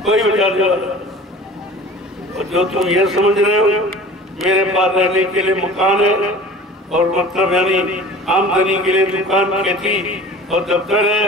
कोई बचा नहीं वाला। और जो तुम ये समझ रहे हो मेरे पास रहने के लिए मकान है और मतलब यानी आमदनी के लिए दुकान, खेती और दफ्तर है,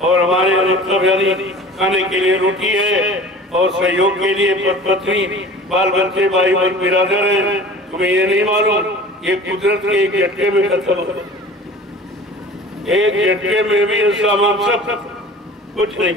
और हमारे मतलब यानी खाने के लिए रोटी है और सहयोग के लिए पत्नी, बाल बच्चे, भाई बहन, बिरादर है, तुम्हें ये नहीं मालूम ये कुदरत के एक झटके में खत्म हो। एक झटके में भी ये सामान सब कुछ नहीं।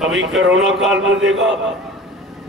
अभी कोरोना काल में देखा,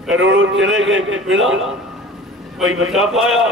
करोड़ों चले गए, मिला कोई बचा पाया?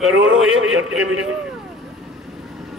करोड़ों एक झटके में।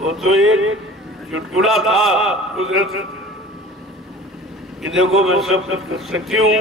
वो तो एक चुटकुला था कुदरत कि देखो मैं सब कुछ कर सकती हूँ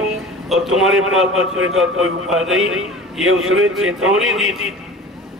और तुम्हारे पास बचने का कोई उपाय नहीं। ये उसने चेतावनी दी थी,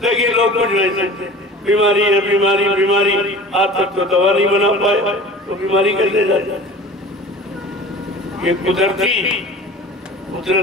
लेकिन लोग कुछ नहीं सकते। बीमारी है, बीमारी बीमारी, आज तक तो दवा नहीं बना पाए तो बीमारी कैसे जा जाती? ये कुदरत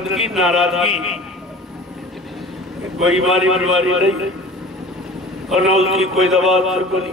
की नाराजगी, कोई बीमारी नहीं और न उसकी कोई दवा बनी।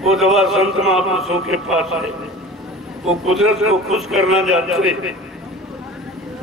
वो दवा संत महापुरुषों के पास है। वो कुदरत को खुश करना चाहते थे,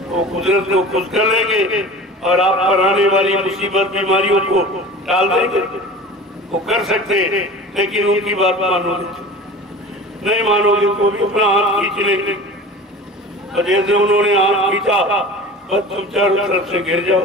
वो कुदरत को खुश कर लेंगे और आप पर आने वाली मुसीबत बीमारियों को टाल देंगे। वो कर सकते हैं, लेकिन उनकी बात मानोगे नहीं, मानोगे तो भी अपना हाथ खींच लेंगे। और जैसे उन्होंने हाथ खींचा, बस तुम चारों तरफ से गिर जाओ।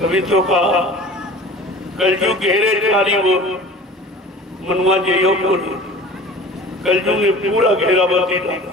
कभी तो कहा कलयुग घेरे चारी वो मनुआ जी योग कलयुग ने पूरा घेराबंदी डाला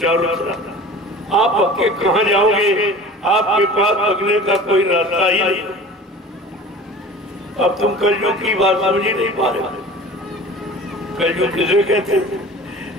चारों तरफ। आप पक्के कहाँ जाओगे? आपके पास पकने का कोई रास्ता ही नहीं। अब तुम कलयुग की बात समझ ही नहीं पा रहे। कलयुग किसे कहते हैं?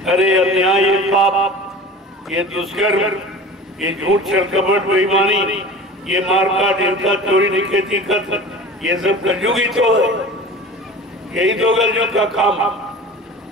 अरे अन्याय, ये पाप, ये दुष्कर्म, ये झूठ, छल, कपट, बेईमानी, ये मारकाट, हिंसा, चोरी, डकैती, कत्ल, ये सब कलयुग ही तो है। यही तो कलयुग का काम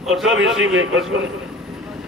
और सब इसी में फंस गए।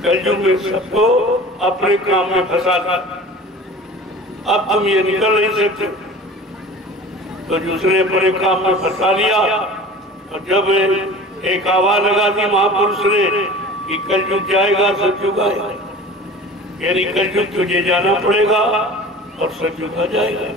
कलयुग में सबको अपने काम में फंसा था। अब तुम ये निकल नहीं सकते, तो दूसरे अपने काम में फंसा लिया। और जब एक आवाज लगा दी महापुरुष ने कि कलयुग जाएगा सतयुग आएगा, यानी कलयुग तुझे जाना पड़ेगा और सतयुग आ जाएगा।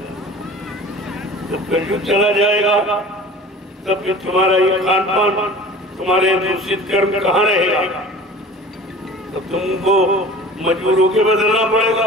जब कलयुग चला जाएगा तब फिर तुम्हारा ये खान पान, तुम्हारे दूषित कर्म कहाँ रहेगा? तो तुमको मजबूर होकर बदलना पड़ेगा।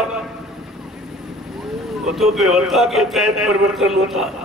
वो तो व्यवस्था के तहत परिवर्तन होता है।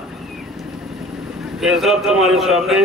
जैसा तुम्हारे सामने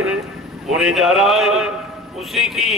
होने जा रहा है, उसी की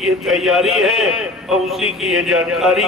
ये तैयारी है और उसी की ये जानकारी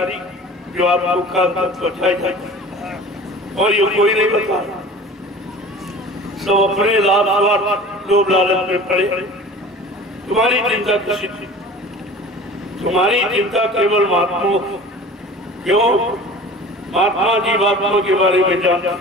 जो आपको कान तक पहुँचाई जाती, और ये कोई नहीं बता। सब अपने लाभ स्वार्थ लोभ लालच में पड़े। तुम्हारी चिंता किसी थी? तुम्हारी चिंता केवल महात्मा। क्यों? महात्मा जीवात्मा के बारे में जानता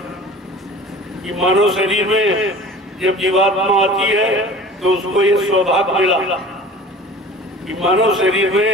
कि मानव शरीर में जब जीवात्मा आती है तो उसको ये सौभाग्य मिला कि मानव शरीर में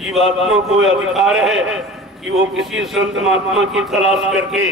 जीवात्मा को अधिकार है कि वो किसी संत महात्मा की तलाश करके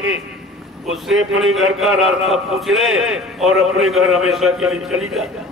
उससे अपने घर का रास्ता पूछ ले और अपने घर हमेशा के लिए चली जाए।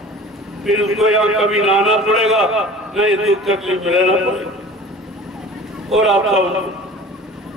फिर उसको यहाँ कभी ना आना पड़ेगा, नहीं दुख तकलीफ में रहना पड़ेगा। और आपका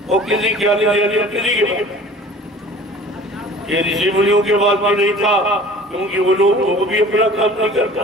वो किसी क्या नहीं किसी के पास, ये ऋषि मुनियों के पास भी नहीं था, क्योंकि वो लोग वो भी अपना काम नहीं करता,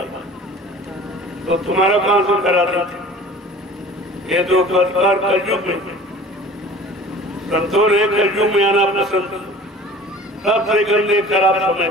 तो तुम्हारा कहां से करा देते? ये तो अधिकार कलयुग में, संतों ने कलयुग में आना पसंद, सबसे गंदे खराब समय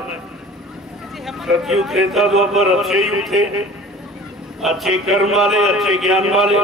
सतयुग त्रेता द्वापर अच्छे युग थे, अच्छे कर्म वाले, अच्छे ज्ञान वाले,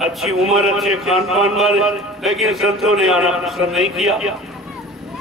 अच्छी उम्र, अच्छे खान पान वाले, लेकिन संतों ने आना पसंद नहीं किया।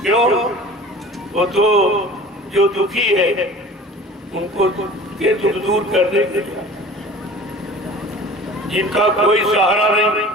क्यों? वो तो जो दुखी है उनको के दुख दूर करने के लिए, जिनका कोई सहारा नहीं,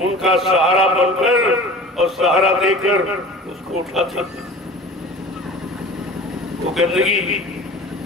उनका सहारा बनकर और सहारा देकर उसको उठाते। वो गंदगी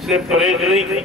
से परहेज नहीं थी।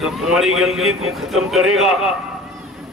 जो तुम्हारी गंदगी को खत्म करेगा,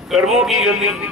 कर्मों की गंदगी,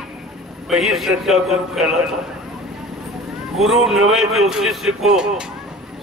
वही सच्चा गुरु कहलाता है। गुरु नवे जो शिष्य को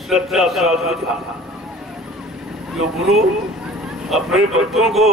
सच्चा साधु था। जो गुरु अपने भक्तों को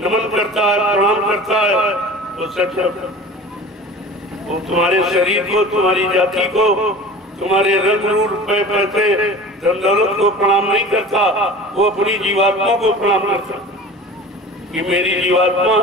नमन करता है, प्रणाम करता है, वो सच्चा। वो तुम्हारे शरीर को, तुम्हारी जाति को, तुम्हारे रंग रूप पे पैसे धन दौलत को प्रणाम नहीं करता, वो अपनी जीवात्मा को प्रणाम करता कि मेरी जीवात्मा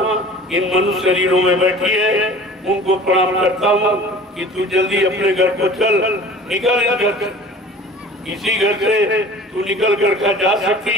इन मनुष्य शरीरों में बैठी है, उनको प्रणाम करता हूँ कि तू जल्दी अपने घर को चल, निकल इस घर से। किसी घर से तू निकल कर का जा सकती,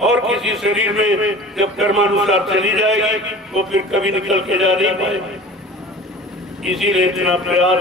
और किसी शरीर में जब कर्मानुसार चली जाएगी तो फिर कभी निकल के जा नहीं पाएगी। इसीलिए इतना प्रयास,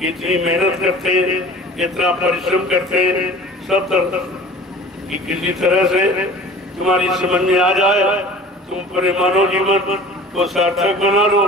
इतनी मेहनत करते हैं, इतना परिश्रम करते हैं, सब तरह कि किसी तरह से तुम्हारी समझ में आ जाए, तुम पूरे मानव जीवन को सार्थक बना लो,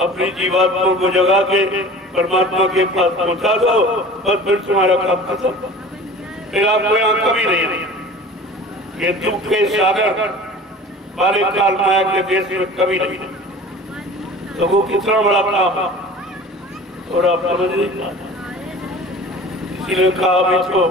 अपनी जीवात्मा को जगा के परमात्मा के पास पहुंचा दो, और फिर तुम्हारा काम खत्म। फिर आपको यहाँ कभी नहीं, ये दुख के सागर वाले काल माया के देश में कभी नहीं। तो वो कितना बड़ा काम और आप समझ नहीं पाते। इसीलिए कहा अभी तो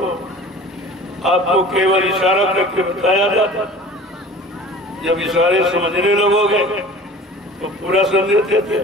आपको केवल इशारा करके बताया जाता, जब इशारे समझने लगोगे तो पूरा समझ देते।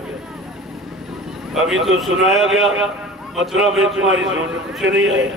अभी तो सुनाया गया, मथुरा में तुम्हारी समझ में कुछ नहीं आया,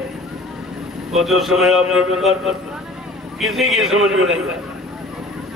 वो तो समय आपने बेकार कर किसी की समझ में नहीं आया।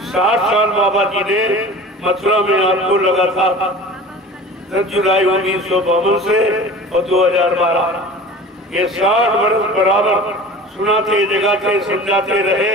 60 साल बाबा जी ने मथुरा में आपको लगा था, 10 जुलाई 1952 से और 2012, ये 60 वर्ष बराबर सुनाते, जगाते, समझाते रहे,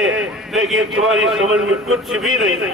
लेकिन तुम्हारी समझ में कुछ भी नहीं।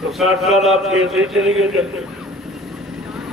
तो 60 साल आप कैसे ही चले गए चलते?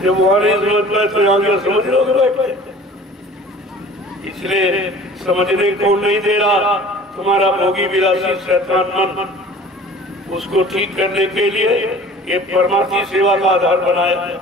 जब वहां नहीं समझ पाए तो यहाँ समझ लोगे बैठे। इसलिए समझने को नहीं दे रहा तुम्हारा भोगी विलासी शैतान मन, उसको ठीक करने के लिए ये परमार्थी सेवा का आधार बनाया है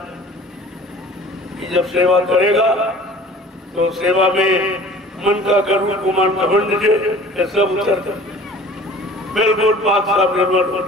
कि जब सेवा करेगा तो सेवा में मन का गर्व गुमान घमंड ये सब उतर कर बिल्कुल पाक साफ निर्मल हो।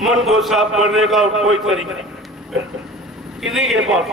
मन को साफ करने का और कोई तरीका नहीं किसी के पास,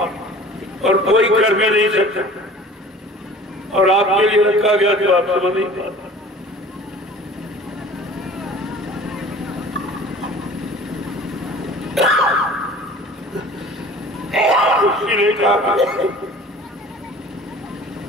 और कोई कर भी नहीं सकता, और आपके लिए रखा गया जो आप समझ नहीं पाते। इसीलिए कहा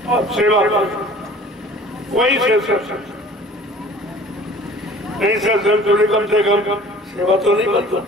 आप सेवा वही से सत्संग नहीं, सत्संग तो कम से कम सेवा तो नहीं बनता।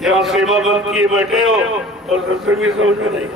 यहाँ सेवा बंद किए बैठे हो और सत्संग भी समझ में नहीं,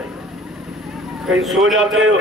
कहीं सो जाते हो,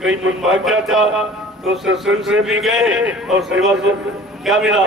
कहीं मन भाग जाता, तो सत्संग से भी गए और सेवा से क्या मिला।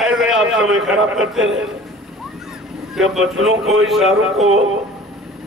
ऐसे आप समय खराब करते रहे। जब बच्चों को, इशारों को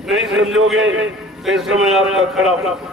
नहीं समझोगे तो इस समय आपका खराब होगा।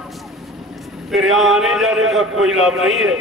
फिर यहाँ आने जाने का कोई लाभ नहीं है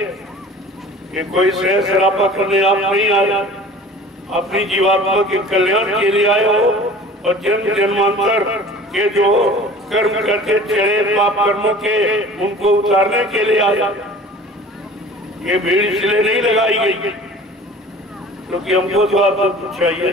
कि कोई सहज सरापा करने आप नहीं आए, अपनी जीवात्मा के कल्याण के लिए आए हो, और जन्म जन्मांतर के जो कर्म करके चढ़े पाप कर्मों के उनको उतारने के लिए आए। ये भीड़ इसलिए नहीं लगाई गई क्योंकि हमको तो आपको कुछ चाहिए।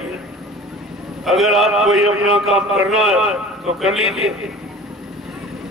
अगर आप कोई अपना काम करना है तो कर लीजिए,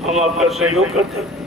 हम आपका सहयोग करते हैं।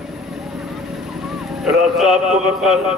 रास्ता आपको बता,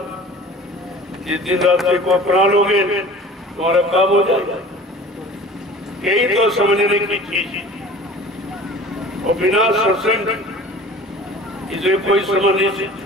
जिस दिन रास्ते को अपना लोगे तुम्हारा काम हो जाएगा। यही तो समझने की चीज है, और बिना सत्संग इसे कोई समझ नहीं सकता।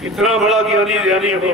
कितना बड़ा ज्ञानी ध्यानी हो,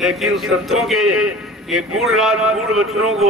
लेकिन संतों के ये गूढ़ राज गूढ़ वचनों को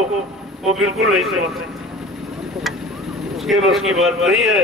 वो बिल्कुल नहीं समझ सकते। उसके बस की बात नहीं है।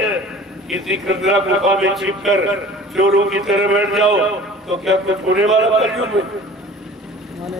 किसी कंदरा गुफा में छिप कर चोरों की तरह बैठ जाओ तो क्या कुछ होने वाला कलयुग में?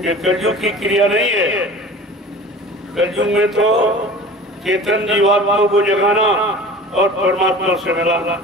ये कलयुग की क्रिया नहीं है। कलयुग में तो चेतन जीवात्माओं को जगाना और परमात्मा से मिलाना।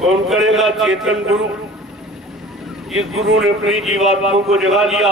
कौन करेगा? चेतन गुरु। जिस गुरु ने अपनी जीवात्माओं को जगा लिया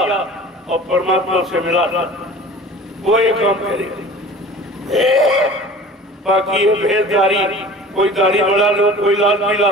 और परमात्मा से मिला, वो एक काम करेगा। बाकी ये भेदधारी, कोई दाढ़ी बढ़ा लो, कोई लाल पीला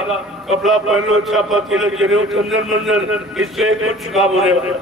कपड़ा पहन लो, अच्छा तिलक जनेऊ चंदन मंदन, इससे कुछ काम होने वाला।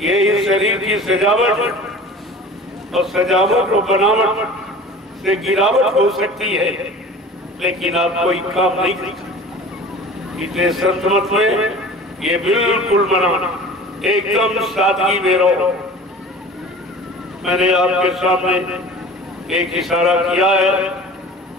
ये इस शरीर की सजावट और सजावट और बनावट से गिरावट हो सकती है, लेकिन आप कोई काम नहीं कर सकते। इतने संत मत में ये बिल्कुल मना, एकदम सादगी में रहो। मैंने आपके सामने एक इशारा किया है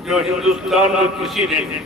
जो हिंदुस्तान में किसी ने नहीं,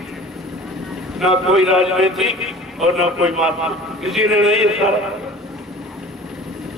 ना कोई राजनीतिक और ना कोई महात्मा, किसी ने नहीं इशारा किया।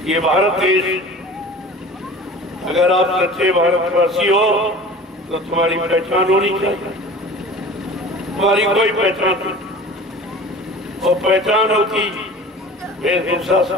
ये भारत देश, अगर आप सच्चे भारतवासी हो तो तुम्हारी पहचान होनी चाहिए। तुम्हारी कोई पहचान नहीं, और पहचान होती वेशभूषा से।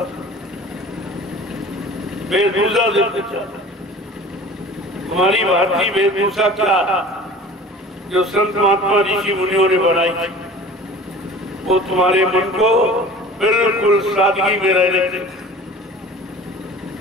वेशभूषा से तुम्हारी भारतीय वेशभूषा क्या, जो संत महात्मा ऋषि मुनियों ने बनाई थी, वो तुम्हारे मन को बिल्कुल सादगी में रहने देती।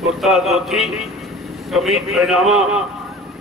कुर्ता धोती, कमीज पैजामा,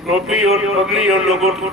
टोपी और पगड़ी और लोगोटी,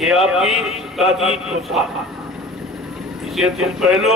ये आपकी सादगी पोशाक। इसे तुम पहनो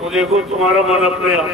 तो देखो तुम्हारा मन अपने आप।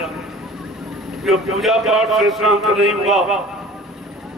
जो पूजा पाठ से शांत नहीं हुआ,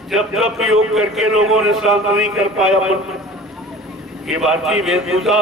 जब तक योग करके लोगों ने शांत नहीं कर पाया मन, ये भारतीय वेशभूषा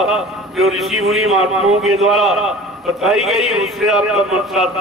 जो ऋषि मुनि महात्माओं के द्वारा बताई गई, उससे आपका मन शांत,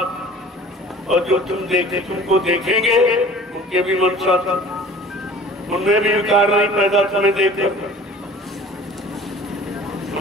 और जो तुमको देखेंगे उनके भी मन शांत, उनमें भी विकार नहीं पैदा तुम्हें देखकर।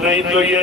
नहीं तो ये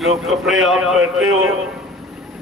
जो कपड़े आप पहनते हो,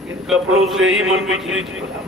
इन कपड़ों से ही मन विचलित होता,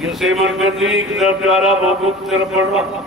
इनसे मन गंदगी की तरफ जा रहा, भोगों की तरफ बढ़ रहा।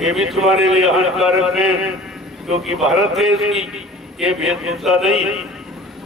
ये भी तुम्हारे लिए हानिकारक है, क्योंकि भारत देश की ये वेशभूषा नहीं,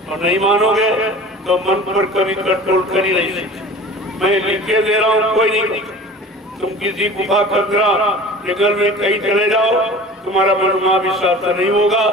और नहीं मानोगे तो मन पर कभी कंट्रोल कर ही नहीं सकते। मैं लिख के दे रहा हूँ, कोई नहीं। तुम किसी गुफा कंदरा जंगल में कहीं चले जाओ, तुम्हारा मन वहाँ भी शांत नहीं होगा,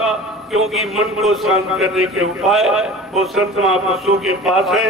क्योंकि मन को शांत करने के उपाय वो संत महापुरुषों के पास है।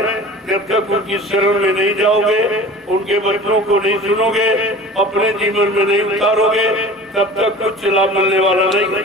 जब तक उनकी शरण में नहीं जाओगे, उनके वचनों को नहीं सुनोगे, अपने जीवन में नहीं उतारोगे, तब तक कुछ लाभ मिलने वाला नहीं।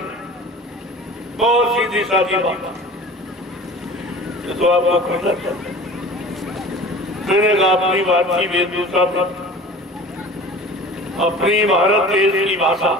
बहुत सीधी सादी बात तो आपको करना चाहिए। मैंने कहा अपनी बात की वेशभूषा अपनी भारत देश की भाषा,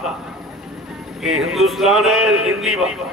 ये हिंदुस्तान है, हिंदी भाषा,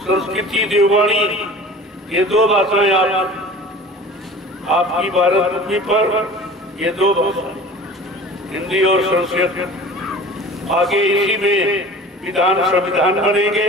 संस्कृति देववाणी, ये दो भाषाएं आपकी भारत भूमि पर, ये दो भाषाएं हिंदी और संस्कृत। आगे इसी में विधान संविधान बनेंगे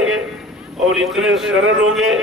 और इतने सरल होंगे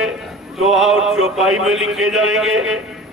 तो और चौपाई में लिखे जाएंगे।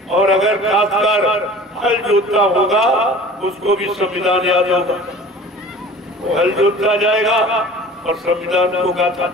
और अगर खासकर हल जोतता होगा उसको भी संविधान याद होगा, वो हल जोतता जाएगा और संविधान को गाता।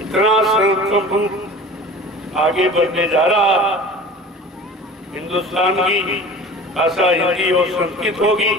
इतना सरल आगे बढ़ने जा रहा। हिंदुस्तान की भाषा हिंदी और संस्कृत होगी।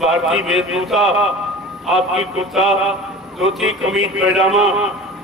भारतीय वेशभूषा आपकी कुर्ता, धोती, कमीज, पैजामा,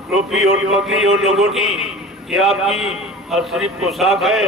टोपी और पगड़ी और लंगोटी, ये आपकी असली पोशाक है।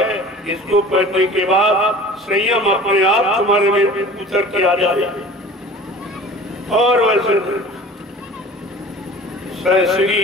इसको पहनने के बाद संयम अपने आप तुम्हारे में उतर के आ जाए। और वैसे सहश्री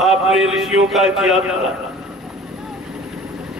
आपने ऋषियों का इतिहास पढ़ा।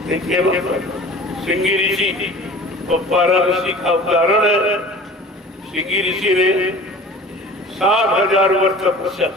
देखिए सिंगी ऋषि और पारा ऋषि का उदाहरण है। सिंगी ऋषि ने 60,000 वर्ष तपस्या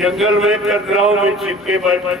जंगल में कतराओं में छिपके बैठे,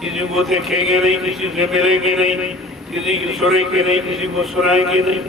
किसी को देखेंगे नहीं, किसी से मिलेंगे नहीं, किसी की सुनेंगे नहीं, किसी को सुनाएंगे नहीं।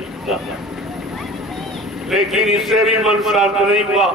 लेकिन इससे भी मन शांत नहीं हुआ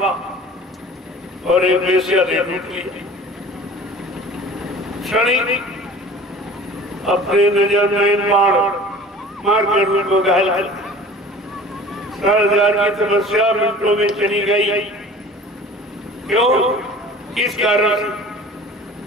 और एक वेश्या ने लूट लिया। क्षणिक अपने नजर में बाण मार कर उनको घायल कर 60,000 की तपस्या मिनटों में चली गई। क्यों? किस कारण से?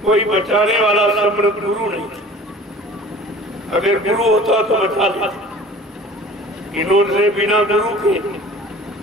कोई बचाने वाला समर्थ गुरु नहीं। अगर गुरु होता तो बचा लेता। इन्होंने बिना गुरु के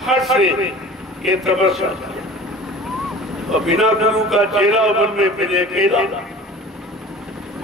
हट से ये तपस्या किया और बिना गुरु का चेला वन में फिर अकेला।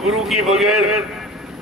गुरु की बगैर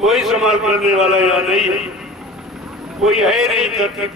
कोई संभाल करने वाला यहाँ नहीं है, कोई है नहीं करते।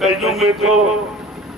कलयुग में तो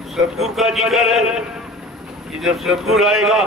सतगुरु का जिक्र है कि जब सतगुरु आएगा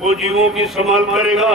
वो जीवों की संभाल करेगा,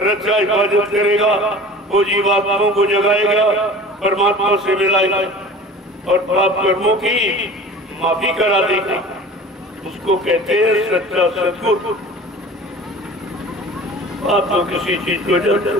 रक्षा हिफाजत करेगा, वो जीवात्माओं को जगाएगा, परमात्मा से मिलाएगा और पाप कर्मों की माफी करा देगा। उसको कहते हैं सच्चा सतगुरु। आप तो किसी चीज को जानते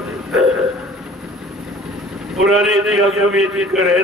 पुराने इतिहासों में जिक्र है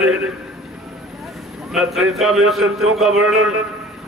न त्रेता में संतों का वर्णन,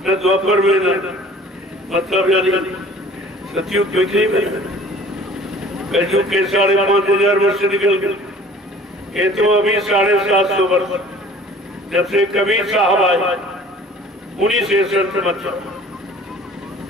न द्वापर में, न मतलब यानी सतयुग में कलयुग के 5,500 वर्ष निकल गए। ये तो अभी 750 वर्ष जब से कबीर साहब आए उन्हीं से संत मचा।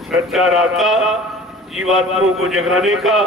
सच्चा रास्ता जीवात्माओं को जगाने का,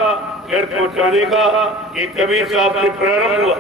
घर पहुंचाने का ये कबीर साहब से प्रारंभ हुआ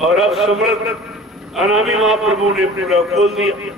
और अब समर्थ अनामी महाप्रभु ने पूरा खोल दिया।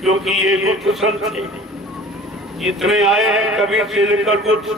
क्योंकि ये गुप्त संत थे, जितने आए हैं कबीर से लेकर गुप्त,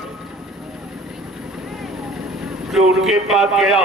जो उनके पास गया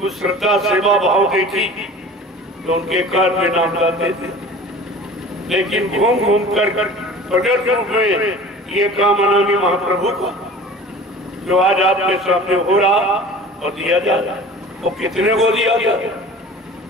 कुछ श्रद्धा सेवा भाव देखी तो उनके कान में नाम डालते थे। लेकिन घूम घूम कर प्रकट रूप में ये काम अनामी महाप्रभु का जो आज आपके सामने हो रहा और दिया जा रहा, वो कितने को दिया गया?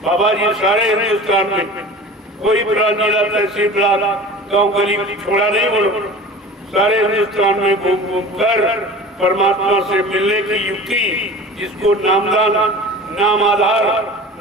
बाबा जी सारे हिंदुस्तान में कोई ब्रांच जिला तहसील ब्लॉक गाँव गली छोड़ा नहीं। बोलो सारे हिंदुस्तान में घूम घूम कर परमात्मा से मिलने की युक्ति, जिसको नामदान, नाम आधार,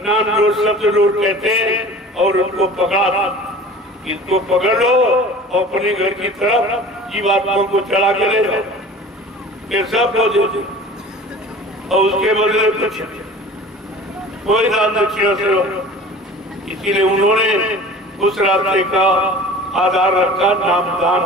नाम जोड़ शब्द जोड़ कहते हैं, और उनको पकड़ा। इसको पकड़ लो और अपने घर की तरफ जीवात्माओं को चला के ले जाओ, ये सब को दे दो और उसके बदले कुछ कोई दान दक्षिणा से हो। इसीलिए उन्होंने उस रास्ते का आधार रखा नाम दान।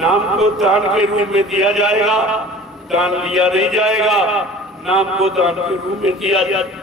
नाम को दान के रूप में दिया जाएगा, दान लिया नहीं जाएगा, नाम को दान के रूप में दिया जाएगा।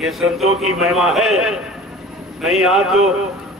ये संतों की महिमा है। नहीं यहाँ तो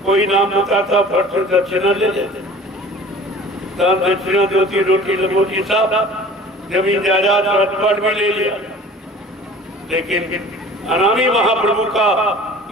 कोई नाम बताता फट से दक्षिणा ले लेते। दान दक्षिणा धोती रोटी लंगोटी साहब जमीन जायदाद राजपाट भी ले लिया। लेकिन अनामी महाप्रभु का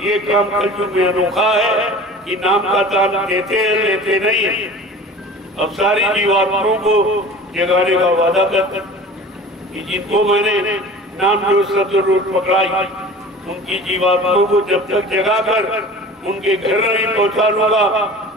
ये काम कलयुग में अनोखा है कि नाम का दान देते हैं, लेते नहीं है। अब सारी जीवात्माओं को जगाने का वादा करते कि जिनको मैंने नाम जो सत्य रोड पकड़ाई, उनकी जीवात्माओं को जब तक जगाकर उनके घर नहीं पहुंचा लूंगा,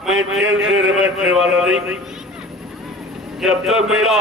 मैं जेल से बैठने वाला नहीं। जब तक मेरा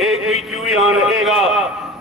एक भी जीव यहाँ रहेगा,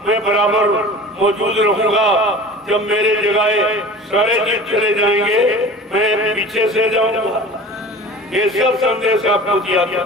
मैं बराबर मौजूद रहूंगा। जब मेरे जगह सारे जीव चले जाएंगे, मैं पीछे से जाऊंगा। ये सब संदेश आपको दिया गया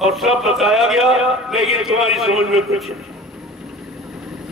और सब बताया गया, लेकिन तुम्हारी समझ में कुछ नहीं।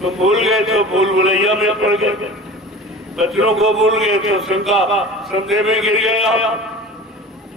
तुम भूल गए तो भूल भुलैया में पड़ गए, बच्चों को भूल गए तो शंका संदेह में गिर गए।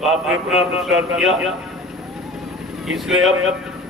आपने अपना प्रचार किया, इसलिए अब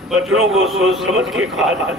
बच्चों को सोच समझ के खा जाए।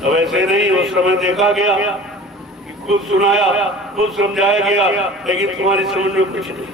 अब ऐसे नहीं, उस समय देखा गया कि खुद सुनाया, खुद समझाया गया, लेकिन तुम्हारी समझ में कुछ नहीं।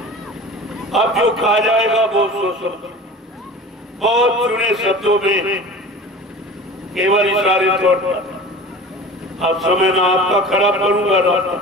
अब जो कहा जाएगा वो सोच समझ, बहुत चुने शब्दों में, केवल इशारे तौर पर। अब समय ना आपका खराब करूंगा, रास्ता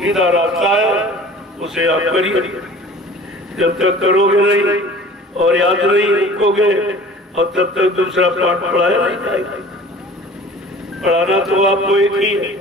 सीधा रास्ता है, उसे आप करिए। जब तक करोगे नहीं और याद नहीं रखोगे, और तब तक दूसरा पाठ पढ़ाया नहीं जाएगा। पढ़ाना तो आपको एक ही है,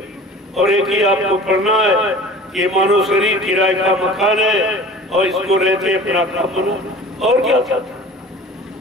और एक ही आपको पढ़ना है। ये मानो शरीर किराए का मकान है और इसको रहते अपना काम बना। और क्या चाहता,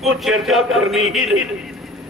कुछ चर्चा करनी ही नहीं,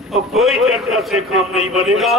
और कोई चर्चा से काम नहीं बनेगा।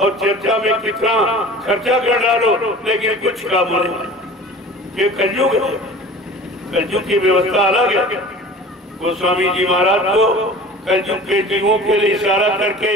और चर्चा में कितना खर्चा कर डालो, लेकिन कुछ काम नहीं। ये कलयुग है, कलयुग की व्यवस्था अलग है। गोस्वामी जी महाराज को कलयुग के जीवों के लिए इशारा करके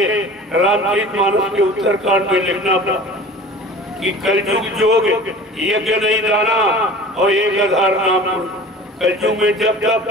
रामचरितमानस के उत्तरकांड में लिखना पड़ा कि कलयुग जोग यज्ञ नहीं दाना और एक आधार नाम। कलयुग में जब जब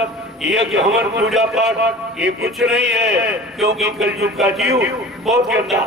यज्ञ हवन पूजा पाठ ये कुछ नहीं है, क्योंकि कलयुग का जीव बहुत गंदा,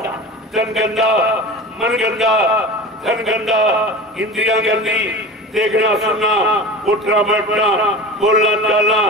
तन गंदा, मन गंदा, धन गंदा, इंद्रियां गंदी, देखना सुनना, उठना बैठना, बोलना चालना,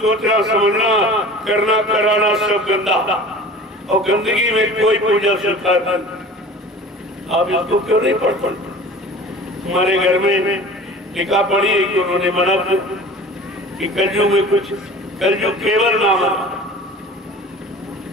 सोचना समझना, करना कराना सब गंदा। और गंदगी में कोई पूजा स्वीकार नहीं। आप इसको क्यों नहीं पढ़ते? हमारे घर में लिखा पढ़ी है कि उन्होंने मना किया कि कलयुग में कुछ, कलयुग केवल नाम है।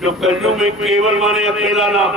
जो कलयुग में केवल माने अकेला नाम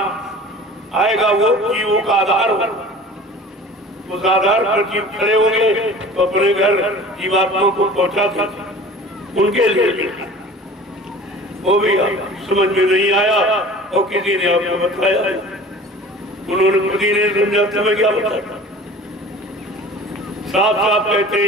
आएगा, वो जीवों का आधार होगा। उस आधार पर जीव खड़े होंगे तो अपने घर जीवात्माओं को पहुंचा देंगे। उनके लिए वो भी समझ में नहीं आया और किसी ने आपको बताया, उन्होंने खुद ही नहीं समझा, तुम्हें क्या बताया। साफ साफ कहते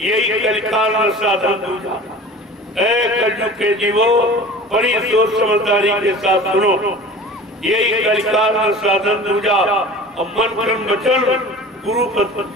यही कलिकाल में साधन दूजा। कलयुग के जीवो बड़ी सोच समझदारी के साथ सुनो, यही कलिकाल में साधन दूजा। और मन कर्म वचन गुरु पद।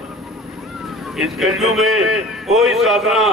इस कलयुग में कोई साधना,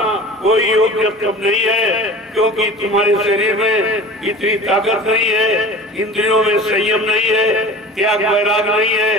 कोई योग जब तक नहीं है, क्योंकि तुम्हारे शरीर में इतनी ताकत नहीं है, इंद्रियों में संयम नहीं है, त्याग वैराग नहीं है,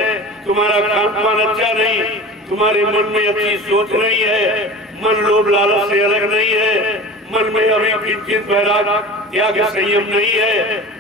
तुम्हारा खान पान अच्छा नहीं, तुम्हारे मन में अच्छी सोच नहीं है, मन लोभ लालच से अलग नहीं है, मन में अभी किंचित वैराग त्याग संयम नहीं है,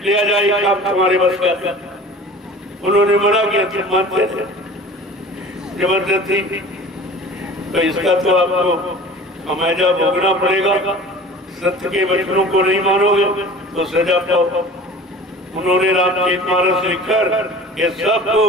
लिया जाए काम तुम्हारे बस का। उन्होंने मना किया, तुम मानते थे जबरदस्ती, तो इसका तो आपको हमेशा भोगना पड़ेगा। सत्य के वचनों को नहीं मानोगे तो सजा पाओ। उन्होंने रामचरितमानस लिखकर ये सबको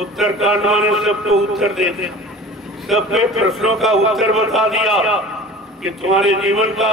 उत्तरकांड माने सबको उत्तर दे दे, सबके प्रश्नों का उत्तर बता दिया कि तुम्हारे जीवन का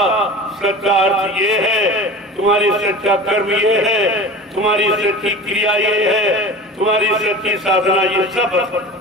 सच्चा अर्थ ये है, तुम्हारी सच्चा कर्म ये है, तुम्हारी सच्ची क्रिया ये है, तुम्हारी सच्ची साधना ये सब।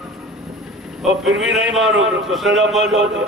और फिर भी नहीं मानोगे तो सजा पा जाओगे।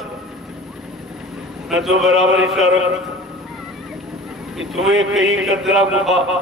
मैं तो बराबर इशारा कि तुम्हें कहीं कतरा गुफा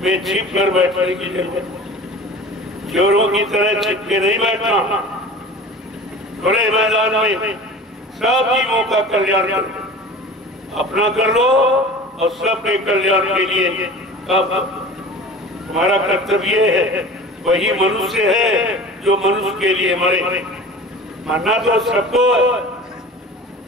में छिप कर बैठने की जरूरत, चोरों की तरह छिप के नहीं बैठना। खुले मैदान में सब जीवों का कल्याण करो, अपना कर लो और सबके कल्याण के लिए काम। तुम्हारा कर्तव्य है, वही मनुष्य है जो मनुष्य के लिए मरे। मरना तो सबको,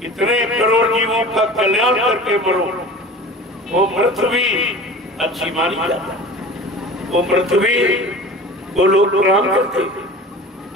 इतने करोड़ जीवों का कल्याण करके मरो। वो मृत्यु भी अच्छी मानी जाती, वो मृत्यु भी वो लोग प्रणाम करते,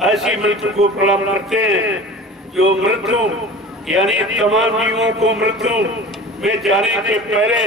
ऐसी मृत्यु को प्रणाम करते हैं जो मृत्यु यानी तमाम जीवों को मृत्यु में जाने के पहले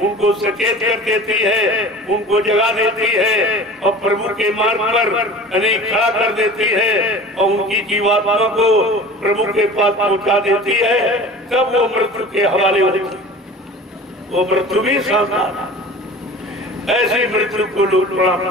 उनको सचेत कर देती है, उनको जगा देती है और प्रभु के मार्ग पर अनेक खड़ा कर देती है और उनकी जीवात्मा को प्रभु के पास पहुंचा देती है। तब वो मृत्यु के हवाले होती है। वो मृत्यु भी सामना, ऐसी मृत्यु को लोग प्रणाम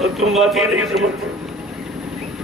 और तुम बात ही नहीं समझते।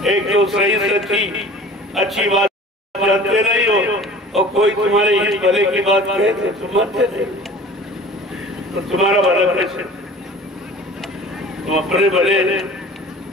एक जो सही सच्ची अच्छी बात जानते नहीं हो और कोई तुम्हारे हित भले की बात कहे तो तुम मानते नहीं, तो तुम्हारा भला कैसे? तुम अपने भले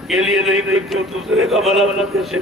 के लिए नहीं करते हो, दूसरे का भला कैसे?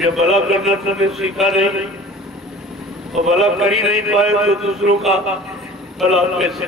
जब भला करना तुम्हें सीखा नहीं और भला कर ही नहीं पाए तो दूसरों का भला कैसे?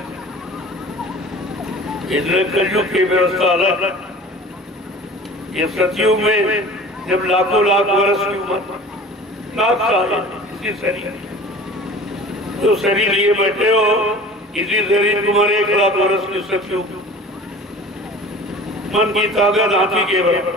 इसलिए कलयुग की व्यवस्था अलग। ये सतयुग में जब लाखों लाख वर्ष की उम्र, लाख साल इसी शरीर, जो शरीर लिए बैठे हो, इसी शरीर तुम्हारे 1 लाख वर्ष की सतयुग। मन की ताकत हाथी के बराबर,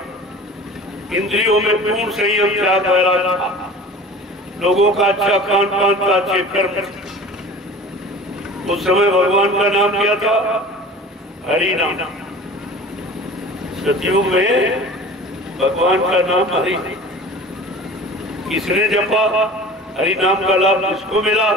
इंद्रियों में पूर्ण संयम त्याग वैराग्य, लोगों का अच्छा खान पान था, अच्छे कर्म। उस समय भगवान का नाम क्या था? हरि नाम। सतयुग में भगवान का नाम हरि, किसने जपा? हरि नाम का लाभ किसको मिला?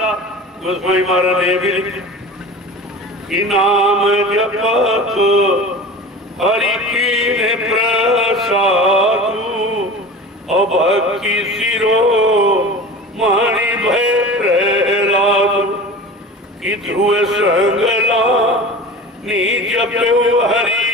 गोस्वामी महाराज ने भी लिखा कि नाम जपत हरि कीन्ह प्रसादु और भक्ति सिरो मणि भय प्रहलादु कि ध्रुव संगला नी जप्यो हरि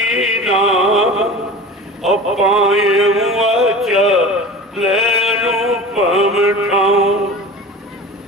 नाम और पाए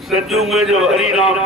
सज्जू में जो हरि नाम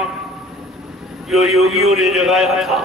जो योगियों ने जगाया था,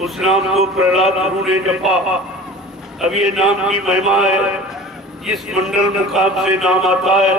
उस नाम को प्रहलाद गुरु ने जपा। अब ये नाम की महिमा है, जिस मंडल मुकाम से नाम आता है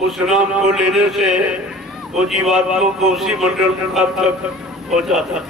उस नाम को लेने से वो जीवात्माओं को उसी मंडल मुकाम तक पहुंचाता था।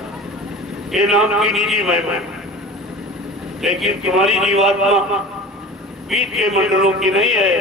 ये नाम की निजी महिमा है, लेकिन तुम्हारी जीवात्मा बीच के मंडलों की नहीं है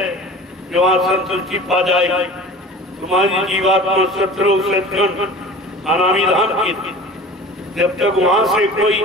जो वहां संतुष्टि पा जाएगी। तुम्हारी जीवात्मा सतलोक सचखंड अनामी धाम की थी। जब तक वहां से कोई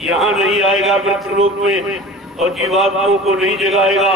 यहाँ नहीं आएगा मृत्युलोक में और जीवात्माओं को नहीं जगाएगा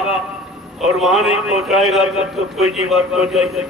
और वहां नहीं पहुंचाएगा, तब तक कोई जीवात्मा जाएगी।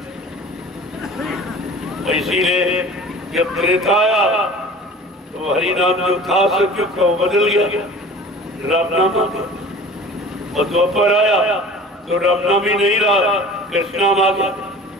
इसीलिए जब त्रेता आया तो हरि नाम जो था सतयुग का वो बदल गया, राम नाम आ गया। और द्वापर आया तो राम नाम ही नहीं रहा, कृष्ण नाम आ गया।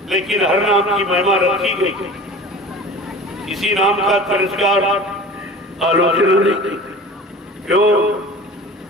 लेकिन हर नाम की महिमा रखी गई, इसी नाम का तिरस्कार आलोचना नहीं की। क्यों?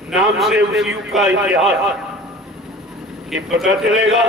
नाम से उस युग का इतिहास कि पता चलेगा,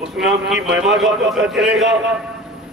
उस नाम की महिमा का पता चलेगा,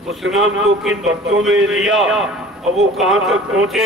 उस नाम को किन भक्तों में लिया और वो कहाँ तक पहुँचे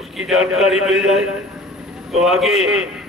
उसकी जानकारी मिल जाए तो आगे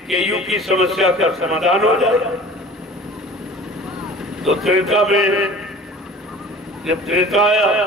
के युग की समस्या का समाधान हो जाएगा। तो त्रेता में जब त्रेता आया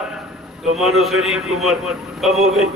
तो मानव शरीर की उम्र कम हो गई।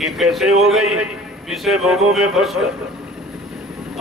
ये कैसे हो गई? विषय भोगों में फंस कर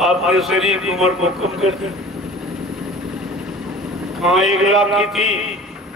आपने शरीर की उम्र को कम कर दिया। कहाँ 1 लाख की थी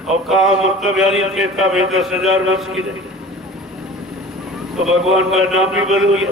और कहाँ मतलब यानी त्रेता में 10,000 वर्ष की रही। तो भगवान का नाम भी बदल गया।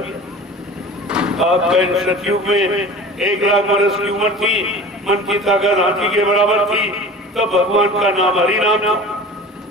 आपका सतयुग में 1 लाख वर्ष की उम्र थी, मन की ताकत हाथी के बराबर थी, तब भगवान का नाम हरि नाम था।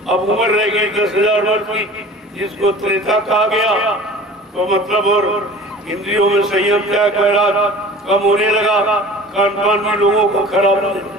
अब उम्र रह गई 10,000 वर्ष की, जिसको त्रेता कहा गया। तो मतलब और इंद्रियों में संयम त्याग वैराग्य कम होने लगा, खान पान भी लोगों को खराब होने लगा।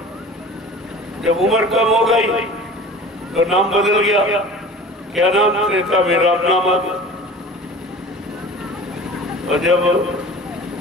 जब उम्र कम हो गई तो नाम बदल गया। क्या नाम? त्रेता में राम नाम आ गया। और जब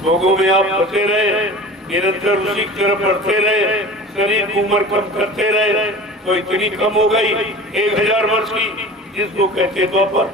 भोगों में आप फंसे रहे, निरंतर उसी की तरफ बढ़ते रहे, शरीर की उम्र कम करते रहे, तो इतनी कम हो गई 1000 वर्ष की, जिसको कहते द्वापर।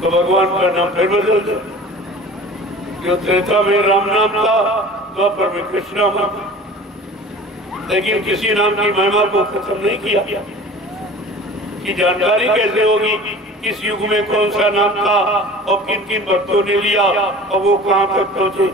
तो भगवान का नाम फिर बदल गया। जो त्रेता में राम नाम था, द्वापर में कृष्ण नाम था। लेकिन किसी नाम की महिमा को खत्म नहीं किया कि जानकारी कैसे होगी किस युग में कौन सा नाम था और किन किन भक्तों ने लिया और वो कहाँ तक पहुँचे,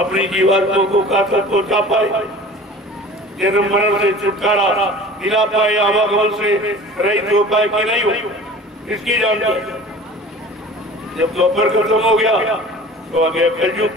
अपनी जीवात्मा को कहाँ तक पहुँचा पाए। जन्म मरण से छुटकारा दिला पाए, आवागमन से रहित हो पाए कि नहीं हो, इसकी जानकारी। जब द्वापर खत्म हो गया तो आ गया कलयुग।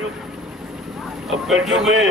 अब कलयुग में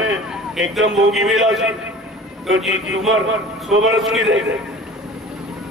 एकदम भोगी मिला थी तो जी की उम्र 100 वर्ष की रह गई।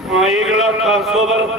वहाँ 1 लाख का 100 वर्ष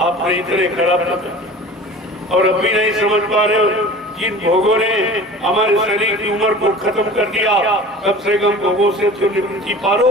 आपने इतने खराब कर और अभी नहीं समझ पा रहे हो। जिन भोगों ने हमारे शरीर की उम्र को खत्म कर दिया, कम से कम भोगों से तो निवृत्ति पालो,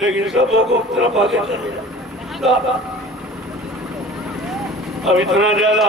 लेकिन सब भोगों की तरफ आगे चले जाओ। अब इतना ज्यादा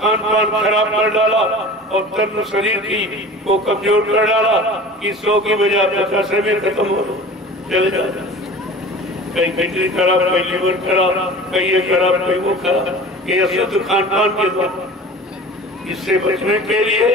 खान पान खराब कर डाला और तन शरीर की को कमजोर कर डाला कि 100 की बजाय 50 में खत्म हो चले जाए। कहीं किडनी खराब, कहीं लीवर खराब, कहीं ये खराब, कहीं वो खराब। ये अशुद्ध खान पान के द्वारा। इससे बचने के लिए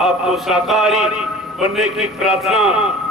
आपको शाकाहारी बनने की प्रार्थना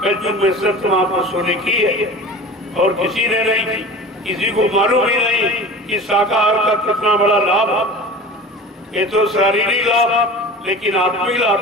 कलयुग में संत महापुरुषों ने की है और किसी ने नहीं की। किसी को मालूम ही नहीं कि शाकाहार का कितना बड़ा लाभ है। ये तो शारीरिक लाभ, लेकिन आत्मिक लाभ,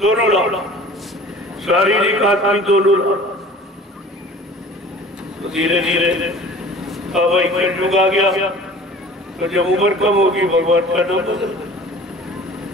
दोनों लाभ, शारीरिक आत्मिक दोनों लाभ। तो धीरे धीरे अब वही कलयुग आ गया। तो जब उम्र कम होगी भगवान का नाम बदल।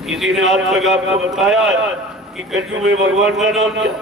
किसी ने आज तक आपको बताया है कि कलयुग में भगवान का नाम क्या?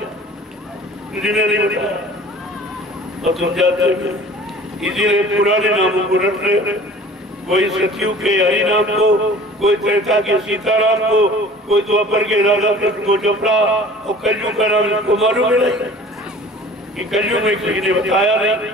किसी ने नहीं बताया और तुम जानते हो। इसीलिए पुराने नामों को रट रहे, कोई सतयुग के हरि नाम को, कोई त्रेता के सीताराम को, कोई द्वापर के राधा कृष्ण को जप रहा और कलयुग का नाम इसको मालूम नहीं कि कलयुग में किसी ने बताया नहीं।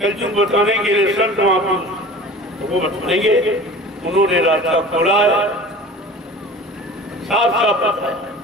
कलयुग बताने के लिए संत महापुरुष वो बताएंगे, उन्होंने रास्ता खोला है, साफ साफ बताया।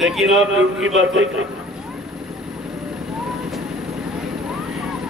लेकिन आप उनकी बातें करें,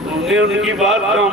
उन्होंने उनकी बात काम,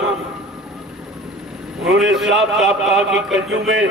उन्होंने साफ साफ कहा कि कलयुग में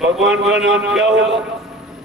भगवान का नाम क्या होगा?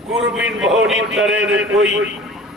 गुरु बिन बहुरी तरह न कोई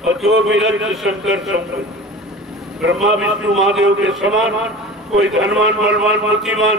और जो भी रज शंकर शंकर। ब्रह्मा विष्णु महादेव के समान कोई धनवान, बलवान, बुद्धिमान,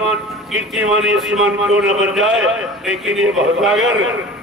कीर्तिमान यशमान क्यों न बन जाए, लेकिन ये भवसागर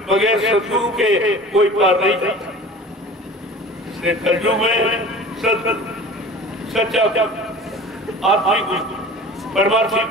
बगैर सतगुरु के कोई पार नहीं जाता। इसलिए कलयुग में सच्चा आत्मिक, परमार्थिक,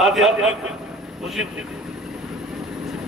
आध्यात्मिक उचित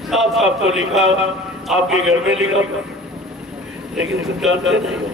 साफ साफ तो लिखा, आपके घर में लिखा, लेकिन तुम जानते नहीं हो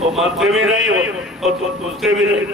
और मानते भी नहीं हो और तुम पूछते भी नहीं।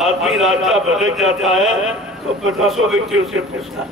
आदमी रास्ता भटक जाता है तो 50 व्यक्तियों से पूछता,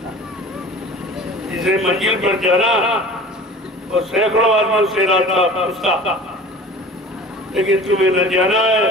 जिसे मंजिल पर जाना और सैकड़ों आदमियों से रास्ता पूछता, लेकिन तुम्हें न जाना है,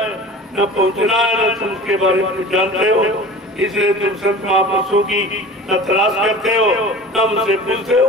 न पहुंचना है, न तुम उसके बारे में जानते हो। इसलिए तुम संत महापुरुषों की न तलाश करते हो, न उनसे पूछते हो।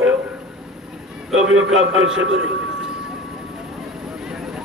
कभी काम कैसे करेंगे?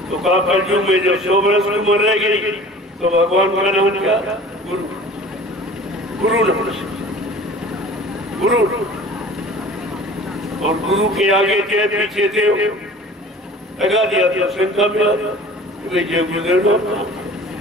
तो कहा कलयुग में जब 100 वर्ष की उम्र रह गई तो भगवान का नाम क्या? गुरु। गुरु नमस्कार, गुरु। और गुरु के आगे जय पीछे देव लगा दिया तो शंका मिला, जय गुरुदेव।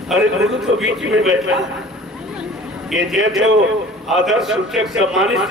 अरे गुरु तो बीच में बैठा, ये जय तो आदर सूचक सम्मानित,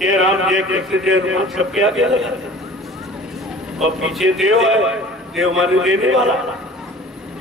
जय राम जय कृष्ण जय हनुमान सबके आगे लगा, और पीछे देव है, देव माने देने वाला,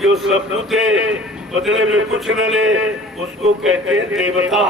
जो सब कुते बदले में कुछ न ले उसको कहते हैं देवता।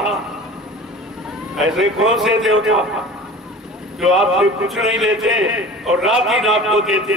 ऐसे कौन से देवता जो आपसे कुछ नहीं लेते और रात दिन आपको देते?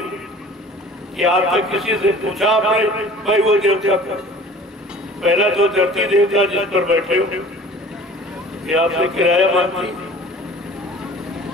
कि आज तक किसी से पूछा आपने भाई वो देवता का? पहला तो धरती देवता जिस पर बैठे हो, ये आपसे किराया मांगती,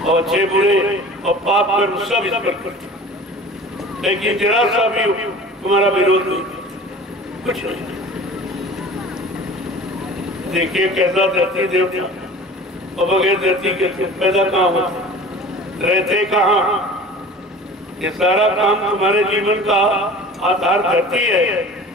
और अच्छे बुरे और पाप कर्म सब इस पर करते, लेकिन जरा सा भी तुम्हारा विरोध नहीं, कुछ नहीं। देखिए कैसा धरती देवता, और बगैर धरती के पैदा कहाँ होते, रहते कहाँ? ये सारा काम तुम्हारे जीवन का आधार धरती है,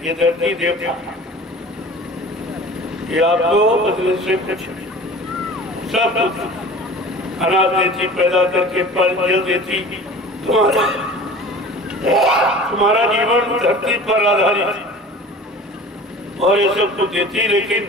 ये धरती देवता। ये आपको बदले से कुछ सब कुछ अनाज देती, पैदा करके फल जल देती, तुम्हारा जीवन धरती पर आधारित, और ये सब कुछ देती, लेकिन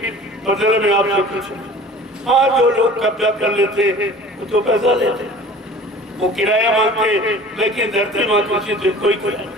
बदले में आपसे कुछ। हाँ, जो लोग कब्जा कर लेते वो तो पैसा लेते, वो किराया मांगते, लेकिन धरती माँ किसी से कोई किराया।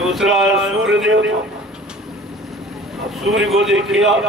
दूसरा है सूर्य देवता। अब सूर्य को देखिए आप,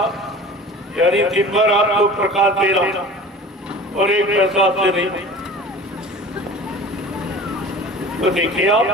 यानी दिन भर आपको प्रकाश दे रहा और एक पैसा आपसे नहीं। तो देखिए आप,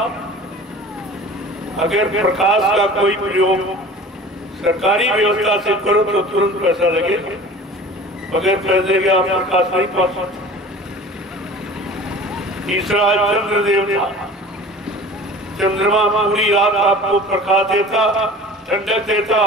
अगर प्रकाश का कोई प्रयोग सरकारी व्यवस्था से करो तो तुरंत पैसा लगेगा, बगैर पैसे के आप प्रकाश नहीं पा सकते। तीसरा है चंद्र देवता। चंद्रमा पूरी रात आपको प्रकाश देता, ठंडक देता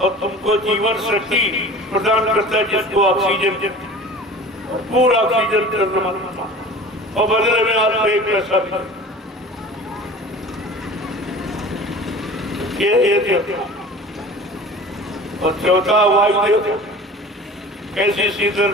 और तुमको जीवन शक्ति प्रदान करता है, जिसको ऑक्सीजन, पूरा ऑक्सीजन चंद्रमा देता और बदले में आपको एक पैसा भी। ये देवता। और चौथा वायु देवता। कैसी शीतल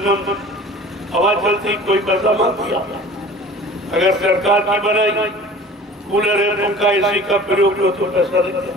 हवा चलती, कोई पैसा मांग दिया। अगर सरकार की बनाई कूलर है, पंखा, एसी का प्रयोग हो तो पैसा लगता,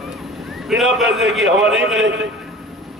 बिना पैसे की हवा नहीं मिलेगी।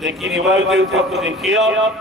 लेकिन वायु देवता को देखिए आप,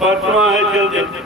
पांचवा है जल देवता।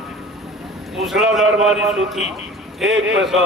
मूसलाधार बारिश होती, एक पैसा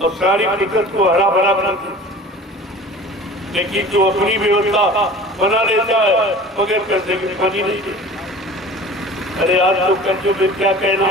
और सारी प्रकृति को हरा भरा बनाती। लेकिन जो अपनी व्यवस्था बना लेता है बगैर पैसे के पानी नहीं देता। अरे आज तो कर्जों में क्या कहना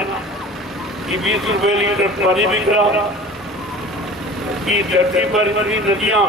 कि 20 रुपए लीटर पानी बिक रहा, कि धरती पर इतनी नदियां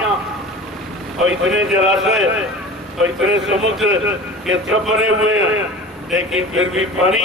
और इतने जलाशय और इतने समुद्र के सब बने हुए हैं, लेकिन फिर भी पानी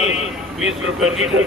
20 रुपए लीटर।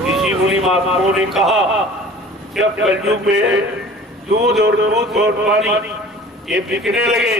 किसी मुनि महात्माओं ने कहा जब कलयुग में दूध और पानी ये बिकने लगे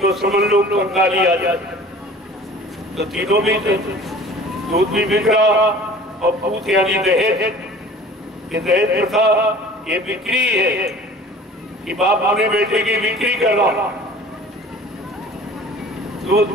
तो समझ लो कंगाली आ जाए। तो तीनों भी थे, दूध भी बिक रहा और पूत यानी दहेज, ये दहेज प्रथा ये बिक्री है कि बाप अपने बेटे की बिक्री कर रहा। दूध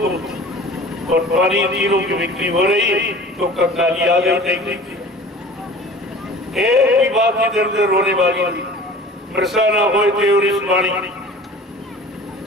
और पानी तीनों की बिक्री हो रही, तो कंगाली आ गई। देखने की एक भी बात इधर उधर रोने वाली नहीं। मृषा ना हो इस वाणी,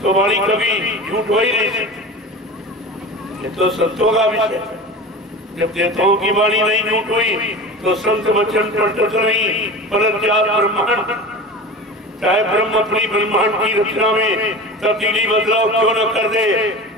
तो वाणी कभी झूठ हो ही नहीं सकती। ये तो संतों का विषय। जब देवताओं की वाणी नहीं झूठ हुई तो संत वचन पढ़ते नहीं, परंतु ब्रह्मांड, चाहे ब्रह्म अपनी ब्रह्मांड की रचना में तब्दीली बदलाव क्यों न कर दे,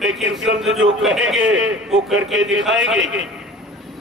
लेकिन संत जो कहेंगे वो करके दिखाएंगे।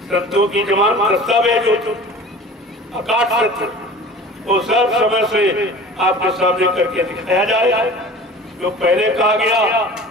संतों की जबान दस्तावेज होती, आकाश सत्य, वो सब समय से आपके सामने करके दिखाया जाएगा। जो पहले कहा गया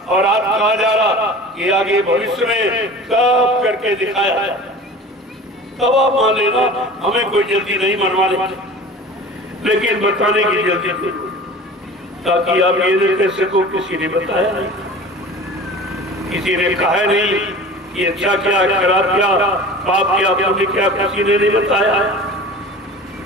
और आज कहा जा रहा कि आगे भविष्य में सब करके दिखाया जाए, तब आप मान लेना। हमें कोई जल्दी नहीं मनवाने, लेकिन बताने की जल्दी थी, ताकि आप ये नहीं कह सको किसी ने बताया नहीं, किसी ने कहा नहीं कि अच्छा क्या, खराब क्या, पाप क्या, पुण्य क्या, किसी ने नहीं बताया।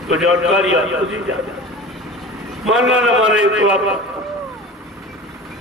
तो जानकारी आपको दी जाए, मानना न माने तो आप,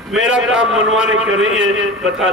मेरा काम मनवाने के नहीं है, बता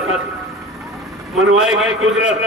मनवाएगी कुदरत।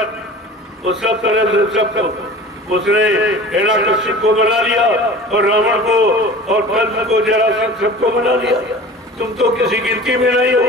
वो सब तरह से सबको उसने हिरण्यकश्यप को बना लिया और रावण को और कंस को, जरासंध सबको बना लिया। तुम तो किसी गिनती में नहीं हो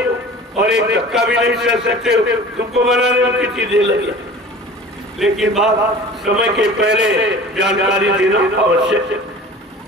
और एक धक्का भी नहीं सह सकते हो, तुमको बनाने में कितनी देर लगी। लेकिन बात समय के पहले जानकारी देना आवश्यक है,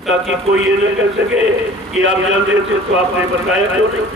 ताकि कोई ये न कह सके कि आप जानते थे तो आपने बताया क्यों नहीं।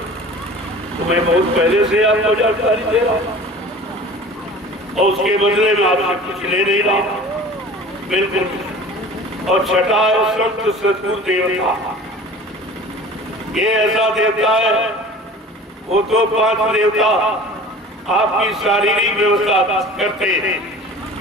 तो मैं बहुत पहले से आपको जानकारी दे रहा हूँ और उसके बदले में आपसे कुछ ले नहीं रहा, बिल्कुल। और छठा है संत सद्गुरु देवता। ये ऐसा देवता है, वो तो 5 देवता आपकी शारीरिक व्यवस्था करते हैं,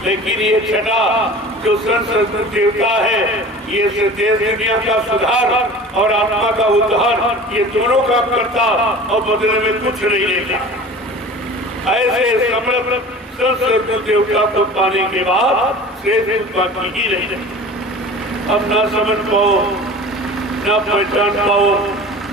लेकिन ये छठा जो संत सद्गुरु देवता है, ये देश दुनिया का सुधार और आत्मा का उद्धार, ये दोनों काम करता और बदले में कुछ नहीं लेता। ऐसे समर्थ संत सद्गुरु देवता को पाने के बाद श्रेष्ठ बाकी ही नहीं। अब ना समझ पाओ, ना पहचान पाओ,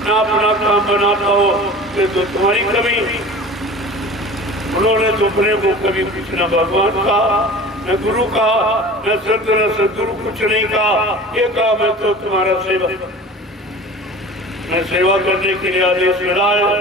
ना अपना काम बना पाओ, तो तुम्हारी कमी। उन्होंने तो अपने को कभी कुछ न भगवान का, न गुरु का, न संत न सदगुरु, कुछ नहीं कहा। ये कहा मैं तो तुम्हारा सेवक, मैं सेवा करने के लिए आदेश मिला है।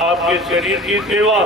आपके शरीर की सेवा,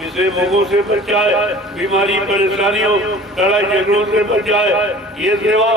जिसे रोगों से बचाए, बीमारी परेशानियों लड़ाई झगड़ों से बचाए, ये सेवा,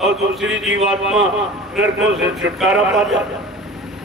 और दूसरी जीवात्मा नरकों से छुटकारा पा जाए,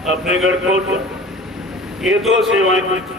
अपने घर पहुंच। ये दो सेवाएं करती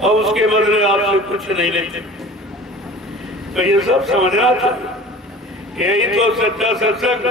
और उसके बदले आपसे कुछ नहीं लेते। तो ये सब समझना चाहिए, यही तो सच्चा सत्संग।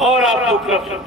और आपको प्रश्न,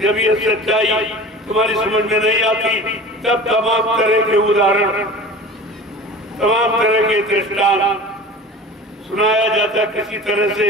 जब ये सच्चाई तुम्हारी समझ में नहीं आती, तब तमाम तरह के उदाहरण, तमाम तरह के दृष्टांत सुनाया जाता। किसी तरह से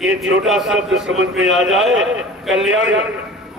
ये छोटा शब्द समझ में आ जाए, कल्याण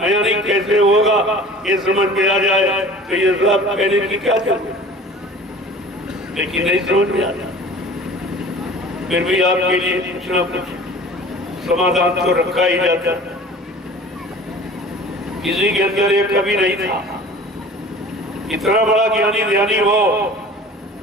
यानी कैसे होगा ये समझ में आ जाए, तो ये सब कहने की क्या जरूरत, लेकिन नहीं समझ में आता। फिर भी आपके लिए कुछ ना कुछ समाधान तो रखा ही जाता। किसी के अंदर ये कभी नहीं था, इतना बड़ा ज्ञानी ध्यानी हो,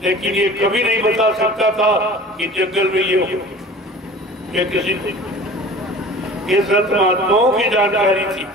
लेकिन ये कभी नहीं बता सकता था कि जंगल में ये हो। ये किसी को, ये संत महात्माओं की जानकारी थी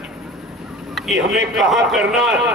कि हमें कहाँ करना है,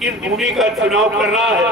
किस भूमि का चुनाव करना है,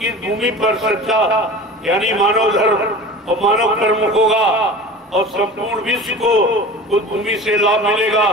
किस भूमि पर सच्चा यानी मानव धर्म और मानव कर्म होगा और संपूर्ण विश्व को उस भूमि से लाभ मिलेगा।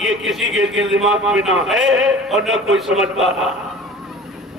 ये किसी के दिमाग में ना है और न कोई समझ पा रहा,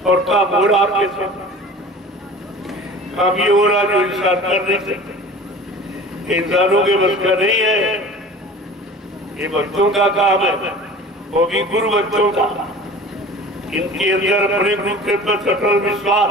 और काम हो रहा आपके साथ। काम ये हो रहा जो इंसान कर नहीं सकते, इंसानों के बस का नहीं है, ये भक्तों का काम है, वो भी गुरु भक्तों का। इनके अंदर अपने गुरु के प्रति अटल विश्वास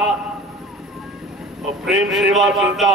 और प्रेम सेवा श्रद्धा,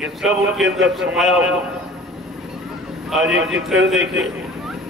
ये सब उनके अंदर समाया हुआ। आज एक चित्र देखे,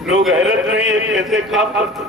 लोग हैरत नहीं है कैसे काम करते,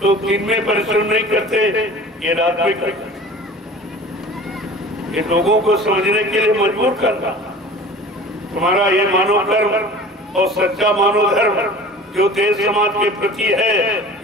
तो दिन में परिश्रम नहीं करते, ये रात में करते। ये लोगों को समझने के लिए मजबूर करना, तुम्हारा ये मानव कर्म और सच्चा मानव धर्म जो देश समाज के प्रति है,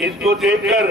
इसको देखकर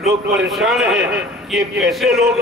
लोग परेशान हैं कि ये कैसे लोग,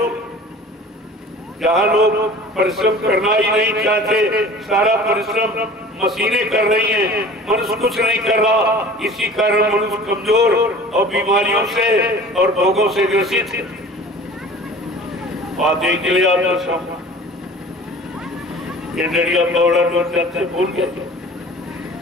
जहाँ लोग परिश्रम करना ही नहीं चाहते, सारा परिश्रम मशीनें कर रही हैं, मनुष्य कुछ नहीं कर रहा। इसी कारण मनुष्य कमजोर और बीमारियों से और भोगों से ग्रसित है। बात एक के लिए आपको सामने ये डरिया पौड़ा डोलते भूल गए,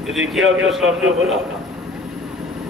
ये देखिए आपके सामने बोला,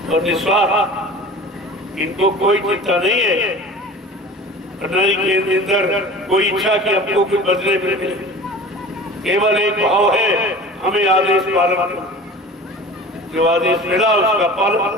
और निस्वार्थ, इनको कोई चिंता नहीं है, नहीं के अंदर कोई इच्छा कि हमको कुछ बदले में मिले, केवल एक भाव है, हमें आदेश पालन करो। जो आदेश मिला उसका पालन,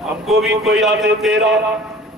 हमको भी कोई आदेश दे रहा,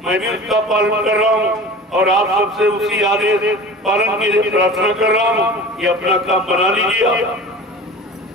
मैं भी उसका पालन कर रहा हूँ, और आप सबसे उसी आदेश पालन के लिए प्रार्थना कर रहा हूँ। ये अपना काम बना लीजिए आप,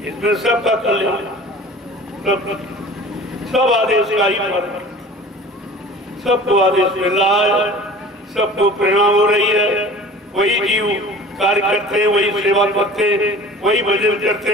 इसमें सबका कल्याण, सब आदेश का ही पालन, सबको आदेश मिल रहा है, सबको प्रेरणा हो रही है, वही जीव कार्य करते, वही सेवा करते, वही भजन करते,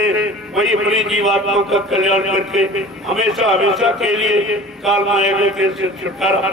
वही अपनी जीवात्मा का कल्याण करके हमेशा हमेशा के लिए काल माया से छुटकारा,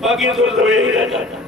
बाकी तो सब यही रह जाता।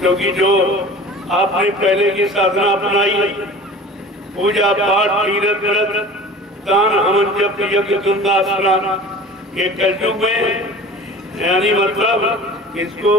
क्योंकि जो आपने पहले की साधना अपनाई, पूजा पाठ तीर्थ व्रत दान हवन जप यज्ञ गंगा स्नान, ये कलयुग में यानी मतलब इसको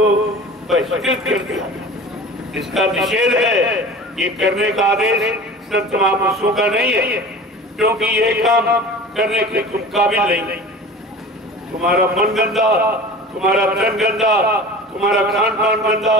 बहिष्कृत कर दिया, इसका निषेध है। ये करने का आदेश संत महापुरुषों का नहीं है, क्योंकि ये काम करने के तुम काबिल नहीं। तुम्हारा मन गंदा, तुम्हारा तन गंदा, तुम्हारा खान पान गंदा,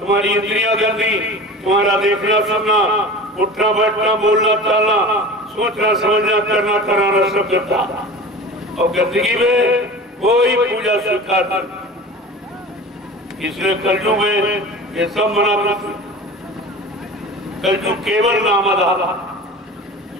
तुम्हारी इंद्रियां गंदी, तुम्हारा देखना सुनना, उठना बैठना, बोलना चालना, सोचना समझना, करना कराना सब गंदा, और गंदगी में कोई पूजा स्वीकार नहीं। इसलिए कलयुग में ये सब मना करते। कलयुग केवल नाम आधार,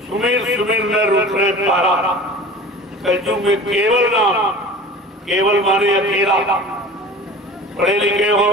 सुमिर सुमिर न रुद्र पारा। कलयुग में केवल नाम, केवल माने अकेला। पढ़े लिखे हो,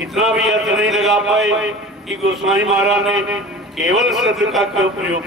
इतना भी अर्थ नहीं लगा पाए कि गोस्वामी महाराज ने केवल शब्द का क्यों प्रयोग।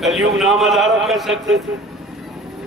कलयुग नाम आधार कर सकते थे,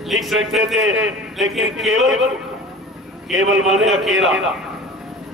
लिख सकते थे, लेकिन केवल माने अकेला।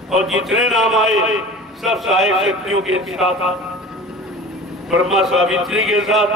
और जितने नाम आए सब सहायक शक्तियों के साथ, ब्रह्मा सावित्री के साथ,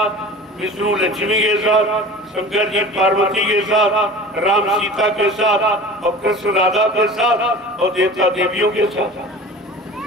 विष्णु लक्ष्मी के साथ, शंकर जी पार्वती के साथ, राम सीता के साथ और कृष्ण राधा के साथ और देवता देवियों के साथ।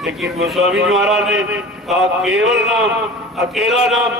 लेकिन गोस्वामी महाराज ने कहा केवल नाम, अकेला नाम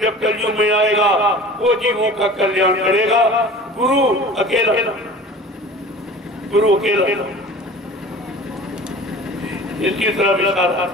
जब कलयुग में आएगा वो जीवों का कल्याण करेगा। गुरु अकेला, गुरु अकेला, इसकी तरफ इशारा।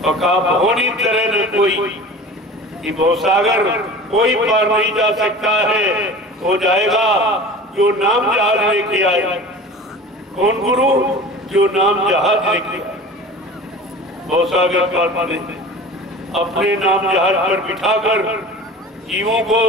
और कहा भवनी तरह न कोई, कि भवसागर कोई पार नहीं जा सकता है, हो जाएगा जो नाम जहाज लेके आए। कौन गुरु? जो नाम जहाज लेके आए, भवसागर पार पाने, अपने नाम जहाज पर बिठाकर जीवों को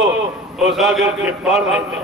भवसागर के पार लेते।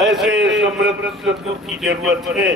ऐसे समृद्ध सदगुरु की जरूरत है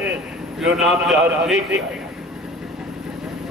जो नाम जहाज लेके आए।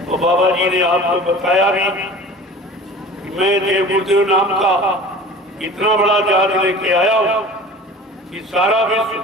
और बाबा जी ने आपको बताया भी कि मैं जय गुरुदेव नाम का इतना बड़ा जहाज लेके आया हूँ कि सारा विश्व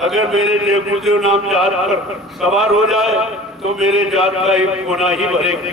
अगर मेरे जय गुरुदेव नाम जहाज पर सवार हो जाए तो मेरे जहाज का एक कोना ही भरेगा।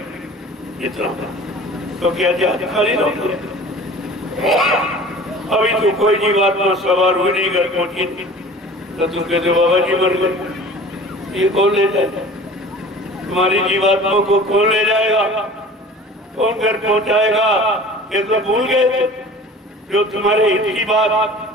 इतना तो क्या जहाज खाली रहोगे? अभी तो कोई जीवात्मा सवार हुई नहीं, घर पहुंची तो तुम कहते बाबा जी मर गए। ये कौन ले जाएगा तुम्हारी जीवात्मा को? कौन ले जाएगा? कौन घर पहुंचाएगा? ये तो भूल गए थे जो तुम्हारे हित की बात,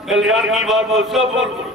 कल्याण की बात, वो सब भूल गए।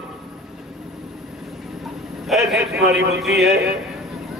ऐसी तुम्हारी बुद्धि है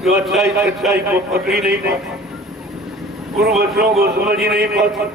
जो अच्छाई सच्चाई को पकड़ी नहीं पाती, गुरु वचनों को समझ ही नहीं पाती,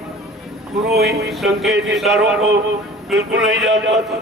गुरु संकेत इशारों को बिल्कुल नहीं जान पाता।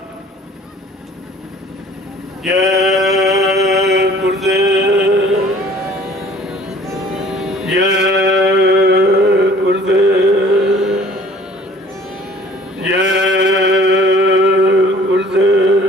जय गुरुदेव, जय गुरुदेव, जय गुरुदेव,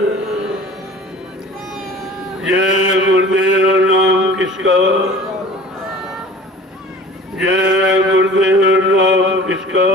जय गुरुदेव नाम किसका, जय गुरुदेव नाम किसका,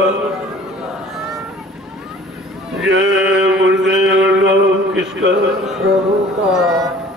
जय गुरुदेव नाम किसका, प्रभु का,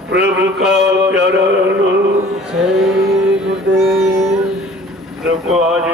प्रभु का प्यारा नाम। जय गुरुदेव। प्रभु आज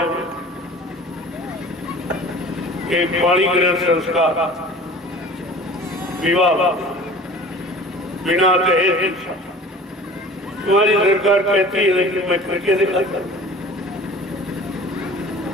एक पाणी ग्रहण संस्कार, विवाह बिना दहेज, तुम्हारी सरकार कहती है लेकिन मैं करके दिखाता हूं।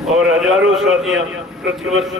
और हजारों शादियां प्रतिवर्ष,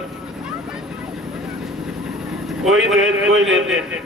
कोई दहेज कोई लेते थे।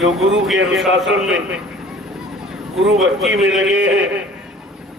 जो गुरु के अनुशासन में, गुरु भक्ति में लगे हैं,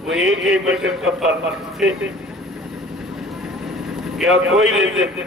वो एक एक बचन का पालन करते थे या कोई लेते थे।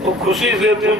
वो खुशी से तुम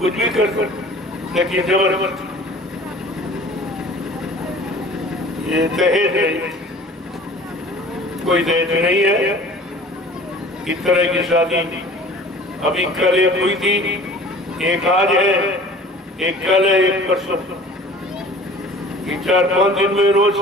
कुछ भी कर सकते, लेकिन जबरदस्ती ये दहेज नहीं, कोई दहेज नहीं है। इस तरह की शादी अभी कल एक हुई थी, एक आज है, एक कल है, एक परसों। 4-5 दिन में रोज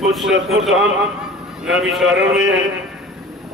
कुछ सतगुरु धाम नैमिषारण्य में है,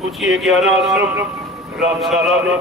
कुछ ये ज्ञान आश्रम रामशाला में।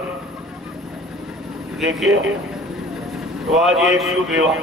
देखिए तो आज एक शुभ विवाह,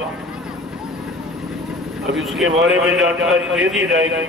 अभी उसके बारे में जानकारी दे दी जाएगी,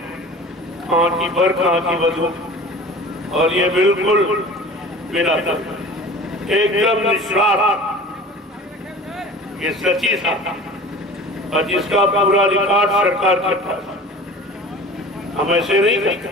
कहाँ की बर कहाँ की वधू। और ये बिल्कुल बिना एकदम निस्वार्थ, ये सच्ची साथ, और जिसका पूरा रिकॉर्ड सरकार के पास। हम ऐसे नहीं करते।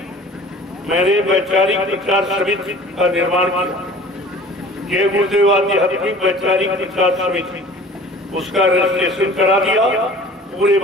मैंने वैचारिक प्रचार समिति का निर्माण किया, जय गुरुदेव आध्यात्मिक वैचारिक प्रचार समिति, उसका रजिस्ट्रेशन करा दिया। पूरे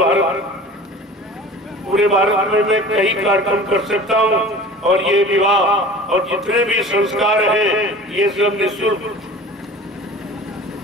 भारत में मैं कई कार्यक्रम कर सकता हूँ, और ये विवाह और जितने भी संस्कार हैं ये सब निःशुल्क।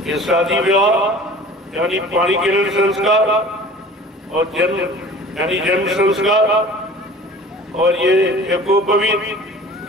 ये शादी विवाह यानी पाणी ग्रहण संस्कार, और जन्म यानी जन्म संस्कार, और ये यज्ञोपवीत,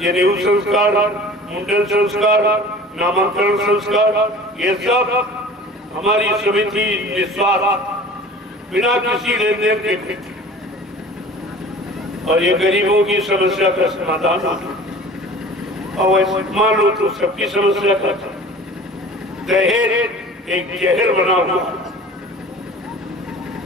ये रेहू संस्कार, मुंडन संस्कार, नामांकन संस्कार, ये सब हमारी समिति निस्वार्थ बिना किसी लेन देन के करती। और ये गरीबों की समस्या का समाधान होता, और मान लो तो सबकी समस्या का। दहेज एक जहर बना हुआ,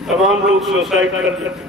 तमाम लोग सुसाइड कर लेते,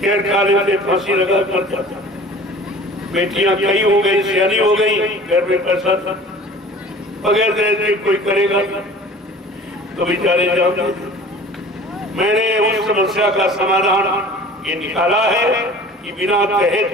कैद खाने से फांसी लगा मर जाता। बेटियां कई हो गई, सियानी हो गई, घर में पैसा था, बगैर दहेज के कोई करेगा तो बेचारे जाओगे। मैंने उस समस्या का समाधान ये निकाला है कि बिना दहेज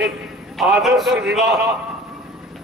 आदर्श विवाह,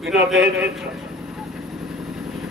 बिना दहेज।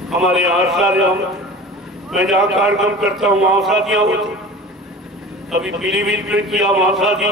हमारे यहाँ शादियां होती, मैं जहाँ कार्यक्रम करता हूँ वहाँ शादियाँ होती। अभी पीलीभीत में किया वहाँ शादी,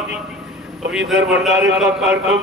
अभी इधर भंडारे का कार्यक्रम,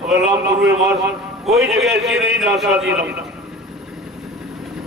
बलरामपुर में वहाँ, कोई जगह ऐसी नहीं जहाँ शादी न होती।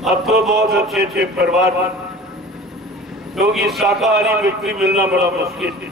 अब तो बहुत अच्छे अच्छे परिवार, क्योंकि शाकाहारी व्यक्ति मिलना बड़ा मुश्किल है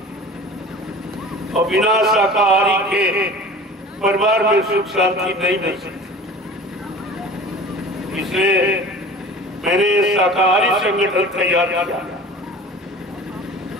और बिना शाकाहारी के परिवार में सुख शांति नहीं मिल सकती। इसलिए मैंने शाकाहारी संगठन तैयार किया।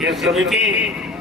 ये समिति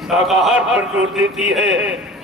शाकाहार पर जोर देती है।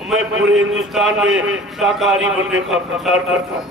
मैं पूरे हिंदुस्तान में शाकाहारी बनने का प्रचार करता हूँ।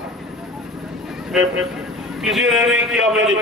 किसी ने नहीं किया, मैंने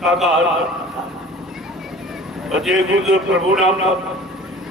शाकाहार जय गुरुदेव प्रभु नाम का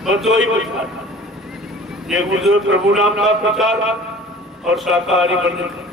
बस वही प्रचार, जय गुरुदेव प्रभु नाम का प्रचार और शाकाहारी बनने का।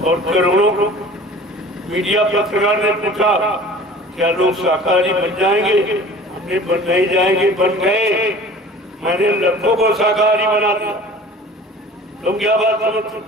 और करोड़ों मीडिया पत्रकार ने पूछा क्या लोग शाकाहारी बन जाएंगे? हमने बन नहीं जाएंगे, बन गए। मैंने लाखों को शाकाहारी बना दिया। तुम क्या बात समझते?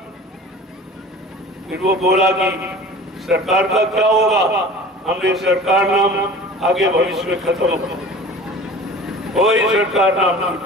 फिर वो बोला कि सरकार का क्या होगा? हमने सरकार नाम आगे भविष्य में खत्म हो गया, कोई सरकार नाम नहीं।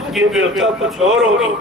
आगे व्यवस्था कुछ और होगी,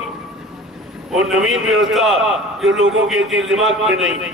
वो नवीन व्यवस्था जो लोगों के दिल दिमाग में नहीं,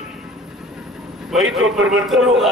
वही तो परिवर्तन होगा।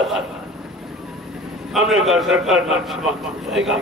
हमने कहा सरकार नाम समाप्त जाएगा,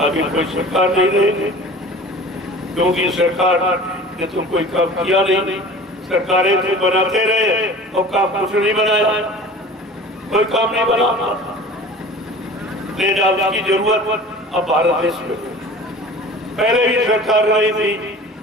अभी कोई सरकार नहीं रहेगी, क्योंकि सरकार ने तो कोई काम किया नहीं। सरकारें तो बनाते रहे और काम कुछ नहीं बनाया, कोई काम नहीं बना। ले जाने की जरूरत अब भारत देश में। पहले भी सरकार रही थी,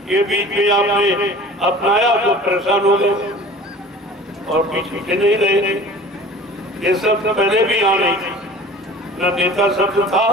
ये बीच में आपने अपनाया तो परेशान हो गए और बीच में नहीं रहे। ये सब पहले भी आ रही थी, न नेता शब्द था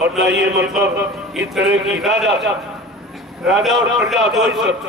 और न ये मतलब इस तरह की राजा और प्रजा दो ही शब्द।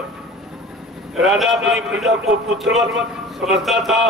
राजा अपनी प्रजा को पुत्रवत समझता था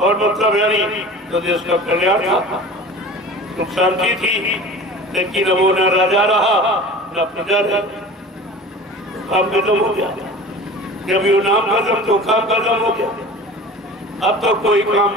और मतलब यानी तो देश का कल्याण था, सुख शांति थी। लेकिन अब वो न राजा रहा न प्रजा रहा, काम खत्म हो गया। जब ये नाम खत्म तो काम खत्म हो गया। अब तो कोई काम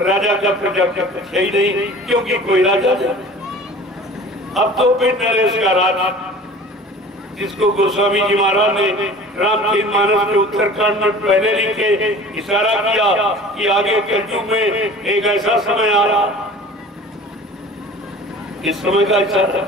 राजा का प्रजा का है ही नहीं, क्योंकि कोई राजा नहीं। अब तो फिर नरेश का राज, जिसको गोस्वामी जी महाराज ने रामचरितमानस के उत्तरकांड में पहले लिखे इशारा किया कि आगे कलयुग में एक ऐसा समय आ रहा। इस समय का इशारा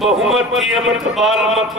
बहुमत मत बाल मत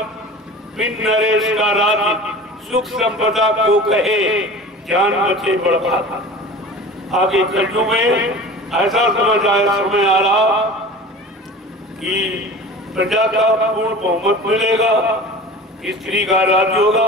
बिन नरेश का राज, सुख संपदा को कहे ज्ञान बचे बड़भाग। आगे कलयुग में ऐसा समय आ रहा कि प्रजा का पूर्ण बहुमत मिलेगा, स्त्री का राज होगा,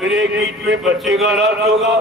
फिर एक बीच में बच्चे का राज होगा,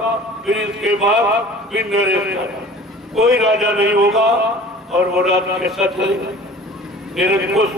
फिर इसके बाद फिर नरेश का कोई राजा नहीं होगा। और वो राज कैसा चलेगा? निरंकुश,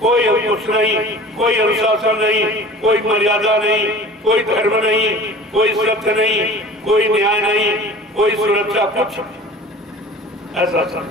कोई अंकुश नहीं, कोई अनुशासन नहीं, कोई मर्यादा नहीं, कोई धर्म नहीं, कोई सत्य नहीं, कोई न्याय नहीं, कोई सुरक्षा, कुछ ऐसा सब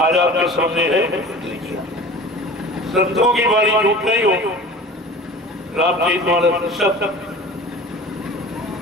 आज आपके सामने है। संतों की वाणी झूठ नहीं हो। रामचरितमानस सब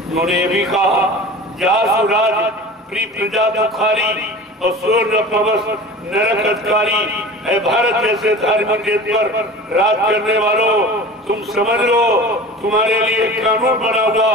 उन्होंने भी कहा, जा सुराज प्री प्रजा दुखारी और सूर्य पवस नरक अधिकारी। है भारत जैसे धार्मिक देश पर राज करने वालों, तुम समझ लो तुम्हारे लिए कानून बना हुआ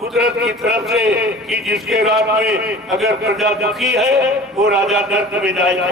कुदरत की तरफ से कि जिसके राज में अगर प्रजा दुखी है वो राजा नर्क में जाएगा।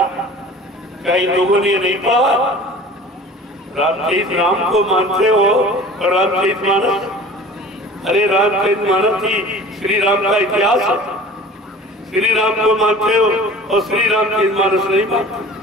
कई लोगों ने नहीं पढ़ा, रामचरित राम को मानते हो और रामचरितमानस, अरे रामचरितमानस ही श्री राम का इतिहास है। श्री राम को मानते हो और श्री रामचरितमानस नहीं मानते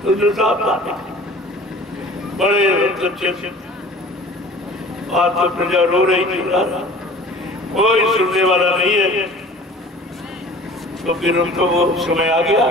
तो साफ बात है। बड़े अच्छे से आज तो प्रजा रो रही थी, कोई सुनने वाला नहीं है। तो फिर उनको वो समय आ गया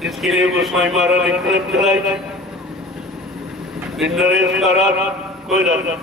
जिसके लिए गोस्वामी महाराज ने कलम चलाई थी। नरेश का राज कोई राजा,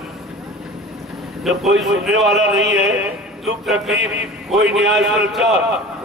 जब कोई सुनने वाला नहीं है, दुख तकलीफ, कोई न्याय सुरक्षा,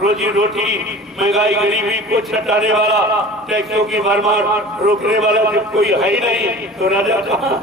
रोजी रोटी, महंगाई गरीबी को छटाने वाला, टैक्सों की भरमार रोकने वाला जब कोई है ही नहीं तो राजा कहाँ?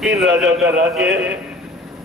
फिर राजा का राज्य है।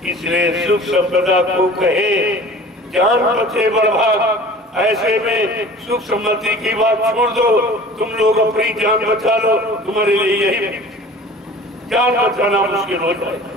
इसलिए सुख संपदा को कहे जान बचे बड़भाग, ऐसे में सुख समृद्धि की बात छोड़ दो, तुम लोग अपनी जान बचा लो, तुम्हारे लिए यही जान बचाना मुश्किल हो जाएगा।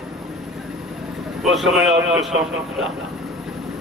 वो समय आपके सामने खड़ा,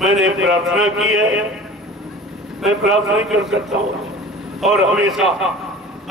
मैंने प्रार्थना की है, मैं प्रार्थना कर सकता हूँ। और हमेशा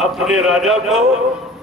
अपने राजा को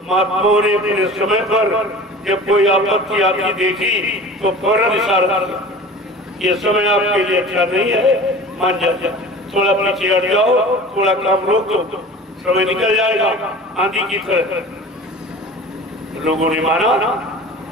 महात्माओं ने अपने समय पर जब कोई आपत्ति आती देखी तो फौरन इशारा किया, ये समय आपके लिए अच्छा नहीं है, मान जाए, थोड़ा पीछे हट जाओ, थोड़ा काम रोक दो, समय निकल जाएगा आंधी की तरह। लोगों ने माना,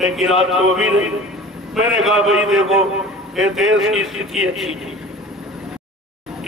लेकिन आज तो अभी नहीं। मैंने कहा भाई देखो, ये देश की स्थिति अच्छी नहीं,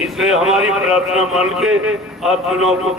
इसलिए हमारी प्रार्थना मान के आप चुनाव को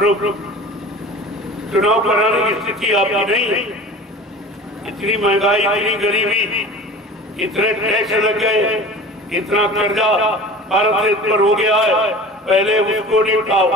रोक, चुनाव कराने की स्थिति आपकी नहीं है। इतनी महंगाई, इतनी गरीबी, इतने टैक्स लग गए, इतना कर्जा भारत देश पर हो गया है, पहले उसको निपटाओ,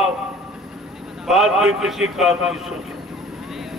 बाद में किसी काम की सोचो,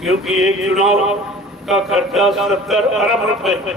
क्योंकि एक चुनाव का खर्चा 70 अरब रुपए,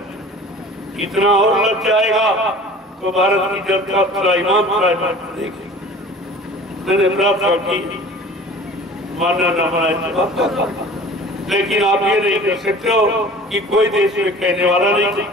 इतना और लग जाएगा तो भारत की जनता त्राहिमाम करेगी। मैंने प्रार्थना की, मानना न माने, लेकिन आप ये नहीं कर सकते हो कि कोई देश में कहने वाला नहीं,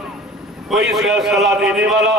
कोई सलाह देने वाला,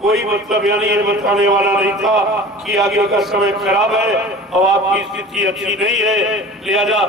कोई मतलब यानी ये बताने वाला नहीं था कि आगे का समय खराब है और आपकी स्थिति अच्छी नहीं है, लिहाजा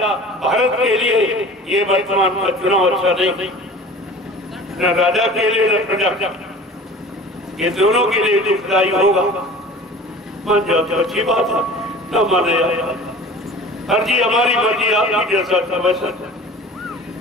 भारत के लिए ये वर्तमान का चुनाव अच्छा नहीं, न राजा के लिए न प्रजा, ये दोनों के लिए दुखदायी होगा। मान जाओ तो अच्छी बात है, न माने हर जी हमारी मर्जी, आपकी जैसा था वैसा।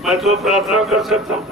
मैं तो प्रार्थना कर सकता हूँ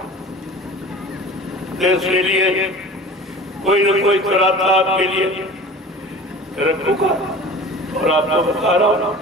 देश के लिए, कोई न कोई कराता आपके लिए रखूंगा, और आपको बता रहा हूँ,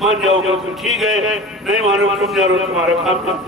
मान जाओगे तो ठीक है, नहीं मानो तुम जानो तुम्हारा काम नहीं।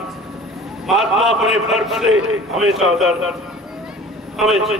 महात्मा अपने फर्ज से हमेशा उदार, हमेशा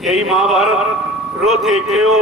यही महाभारत रोते क्यों,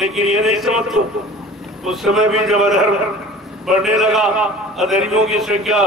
लेकिन ये नहीं समझते उस समय भी जब अधर्म बढ़ने लगा, अधर्मियों की संख्या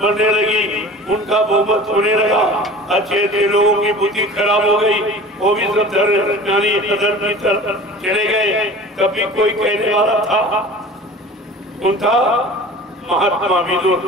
बढ़ने लगी, उनका बहुमत होने लगा, अच्छे अच्छे लोगों की बुद्धि खराब हो गई, वो भी सब धर्म यानी अधर्म की तरफ चले गए, तभी कोई कहने वाला था, उनका महात्मा विदुर।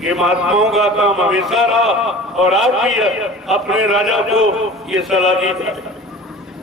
ये महात्माओं का काम हमेशा रहा और आज भी है, अपने राजा को ये सलाह दी जाए,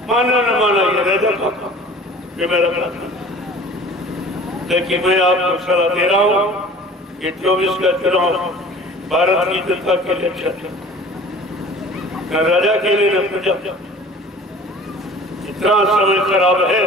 माना न माना ये राजा का काम, ये मेरा प्रार्थना। लेकिन मैं आपको सलाह दे रहा हूँ, ये 24 का चुनाव भारत की जनता के लिए अच्छा था, न राजा के लिए न प्रजा। इतना समय खराब है,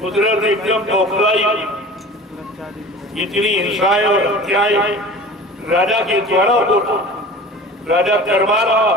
कुदरत एकदम बौखलाई, इतनी हिंसाएं और हत्याएं राजा के द्वारा हो रहा, राजा करवा रहा,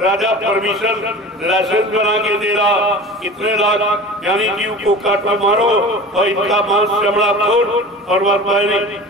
राजा परमिशन लाइसेंस बना के दे रहा, इतने लाख यानी जीव को काटो मारो और इनका मांस चमड़ा फोड़ और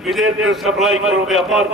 विदेश में सप्लाई करो, व्यापार,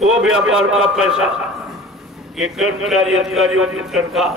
वो व्यापार का पैसा ये कर्मचारी अधिकारियों की तनख्वाह,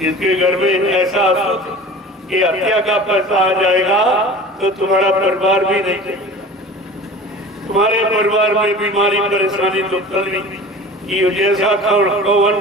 इसके घर में ऐसा कि हत्या का पैसा आ जाएगा तो तुम्हारा परिवार भी नहीं चलेगा, तुम्हारे परिवार में बीमारी परेशानी तो कल नहीं, जैसा करो वन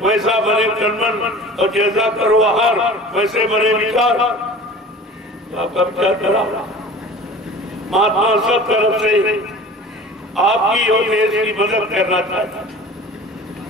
वैसा बने तन, और जैसा करो आहार वैसे बने विचार। आपका विचार करा, महात्मा सब तरफ से आपकी और देश की मदद करना चाहता,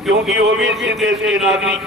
क्योंकि वो भी इसी देश के नागरिक,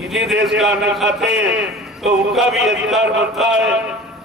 इसी देश का अन्न खाते हैं, तो उनका भी अधिकार बनता है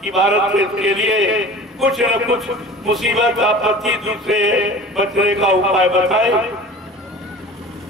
कि भारत देश के लिए कुछ न कुछ मुसीबत आपत्ति दूसरे बचने का उपाय बताए।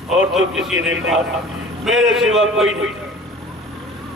और तो किसी ने कहा, मेरे सिवा कोई नहीं,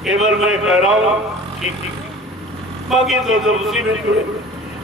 केवल मैं कह रहा हूँ ठीक, बाकी तो उसी में जुड़े,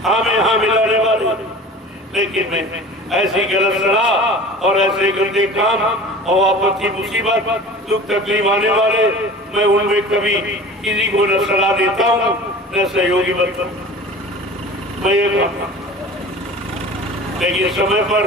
हाँ में हाँ मिलाने वाले, लेकिन मैं ऐसी गलत सलाह और ऐसे गंदे काम और आपत्ति मुसीबत दुख तकलीफ आने वाले मैं उनमें कभी किसी को न सलाह देता हूँ न सहयोगी बनता हूँ। मैं ये कहता हूँ, लेकिन समय पर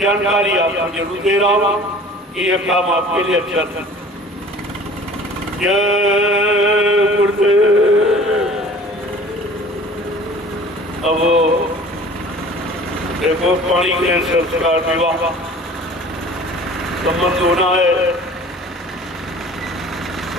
जानकारी आपको जरूर दे रहा हूँ कि यह काम आपके लिए अच्छा था। जय गुरुदेव। अब देखो पानी के संस्कार विवाह संबंध होना है,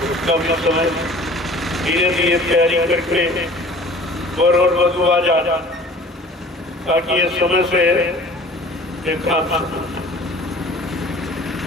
उसका भी समय धीरे धीरे तैयारी करके वर और वधू आ जा ताकि ये समय से देखा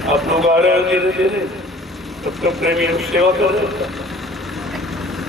आप लोग आ रहे हो धीरे धीरे तब तक प्रेमी सेवा कर रहे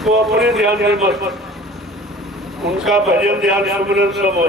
वो अपने ध्यान में मत, उनका भजन ध्यान सुमरन सब हो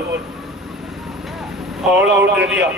और डलिया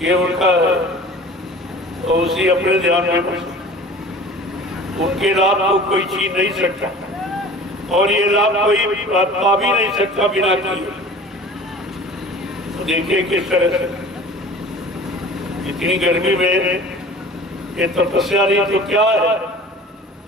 ये उनका है तो उसी अपने ध्यान में मत। उनके लाभ को कोई छीन नहीं सकता और ये लाभ कोई पा भी नहीं सकता बिना किए। देखिए किस तरह से इतनी गर्मी में ये तपस्या नहीं तो क्या है।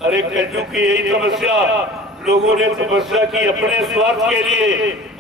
अरे कलयुग की यही तपस्या, लोगों ने तपस्या की अपने स्वार्थ के लिए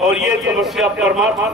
और ये तपस्या परमात्मा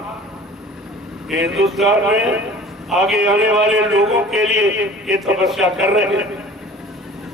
हिंदुस्तान में आगे आने वाले लोगों के लिए ये तपस्या कर रहे हैं।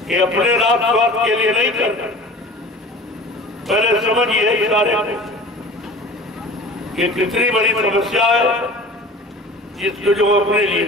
ये अपने लाभ स्वार्थ के लिए नहीं कर रहे। पहले समझिए सारे ये कितनी बड़ी समस्या है जिसको जो अपने लिए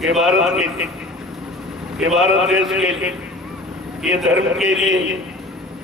ये भारत देश के लिए ये धर्म के लिए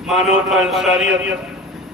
मानवता इंसानियत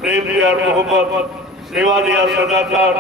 प्रेम प्यार मोहब्बत सेवा दया सदाचार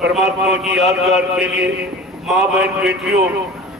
परमात्मा की यादगार के लिए माँ बहन बेटियों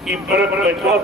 की परख पहचान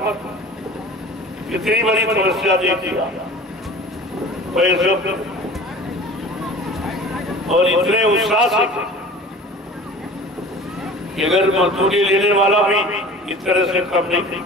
कितनी बड़ी समस्या देखी और इतने उत्साह से कि अगर मजदूरी लेने वाला भी इस तरह से कम नहीं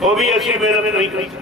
वो भी ऐसी मेहनत नहीं करता।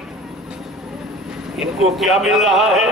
इनको क्या मिल रहा है,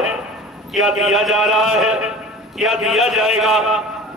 क्या दिया जा रहा है, क्या दिया जाएगा,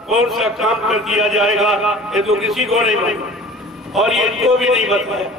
कौन सा काम कर दिया जाएगा, ये तो किसी को नहीं पता और ये इनको भी नहीं बताया।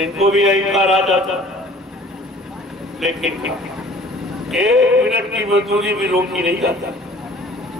इनको भी अहंकार आ जाता, लेकिन 1 मिनट की मजदूरी भी रोकी नहीं जाता।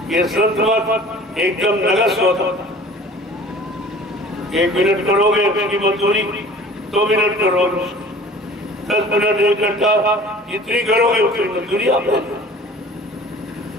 ये संत मत एकदम नगस होता। 1 मिनट करोगे उसकी मजदूरी, 2 मिनट करोगे, 10 मिनट 1 घंटा इतनी करोगे उसकी मजदूरी आप।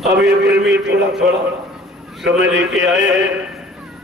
अब ये प्रेमी थोड़ा थोड़ा समय लेके आए हैं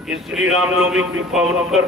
इस श्री रामनवमी की पावन पर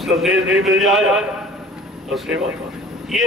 संदेश भी मिल जाए और सेवा ये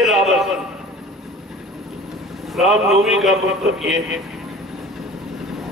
रामनवमी का मतलब ये है।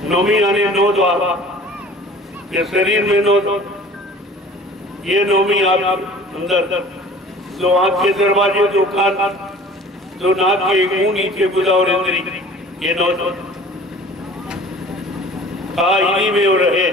नवमी यानी 9 द्वार, ये शरीर में 9 द्वार, ये नवमी आप अंदर 2 आंख के दरवाजे, 2 कान, 2 नाक के मुंह, नीचे गुदा और इंद्री, ये 9 द्वार इन्हीं में वो रहे।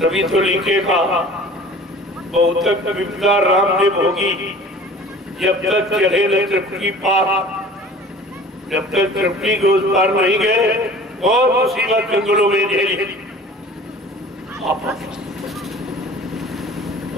तभी तो लिखेगा बहुत तक विपदा राम ने भोगी जब तक चढ़े न तृप्ति पार। जब तक तृप्ति के उस पार नहीं गए और मुसीबत जंगलों में झेली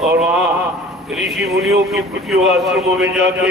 और वहाँ ऋषि मुनियों की कुछ आश्रमों में जाके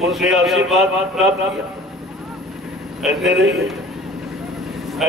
उनसे आशीर्वाद प्राप्त किया। ऐसे नहीं,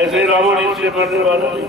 ऐसे रावण इससे मरने वाला नहीं।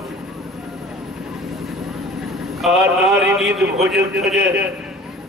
नारी नींद भोजन तजे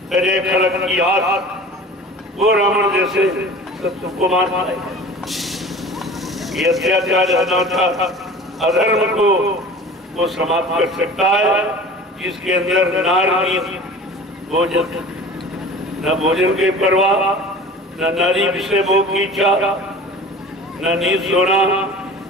तजे खलक की आस, वो रावण जैसे सत्य को मानता है। ये अत्याचार अधर्म को वो समाप्त कर सकता है जिसके अंदर नारी नींद भोजन, न भोजन की परवाह, न नारी विषय भोग की इच्छा, न नींद सोना,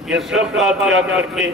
ये सब का त्याग करके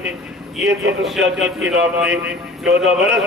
ये तपस्या की थी राम ने 14 वर्ष,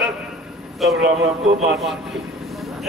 तब रावण को मार सके।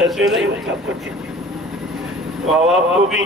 ऐसे नहीं होता कुछ। आपको भी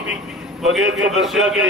बगैर तपस्या के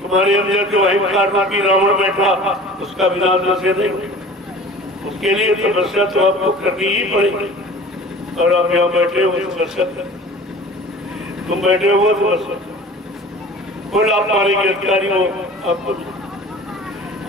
तुम्हारे अंदर जो अहंकार रूपी रावण बैठा उसका विनाश ऐसे नहीं होता। उसके लिए तपस्या तो आपको करनी ही पड़ेगी। और आप यहाँ बैठे हो तपस्या कर, तुम बैठे हो तपस्या, फुल आप पाने के अधिकारी हो,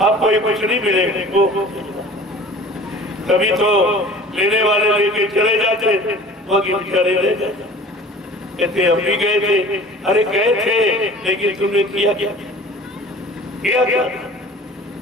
आपको ये कुछ नहीं मिलेगा। वो तभी तो लेने वाले लेके चले जाते, वही बेचारे ले जाते, कहते हम भी गए थे। अरे गए थे लेकिन तुमने किया क्या? किया क्या?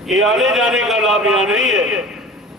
ये आने जाने का लाभ यहाँ नहीं है,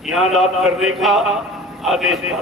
यहाँ लाभ करने का आदेश था।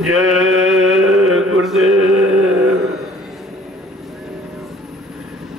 जय गुरुदेव,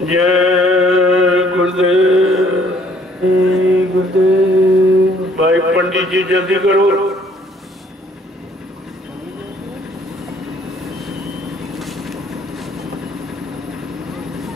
जय गुरुदेव, जय गुरुदेव। भाई पंडित जी जल्दी करो।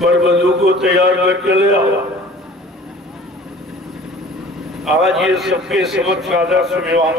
पर बंधु को तैयार करके ले आओ। आज ये सबके समक्ष आदर्श विवाह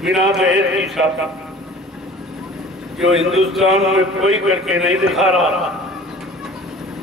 बिना दहेज की शादी, जो हिंदुस्तान में कोई करके नहीं दिखा रहा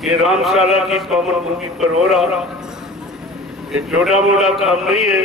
कि रामशाला की पावन भूमि पर हो रहा, ये छोटा मोटा काम नहीं है।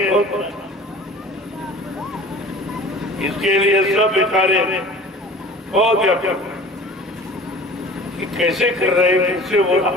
इसके लिए सब बेचारे बहुत व्यापक कि कैसे कर रहे हैं, कैसे हो रहा,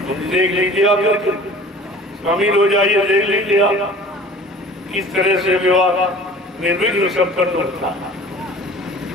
तुम देख लीजिए आकर शामिल हो जाइए, देख लीजिए आप किस तरह से विवाह निर्विघ्न संपन्न होता,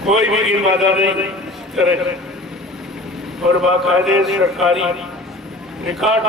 कोई भी बाधा नहीं इस तरह से। और बाकायदे सरकारी रिकॉर्ड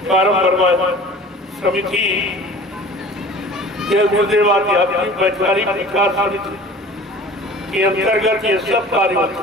प्रारंभ समिति गुरुदेव आध्यात्मिक वैचारिक विकास समिति के अंतर्गत ये सब कार्य होते,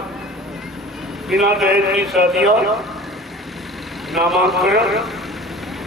बिना दहेज की शादियां, नामांकन,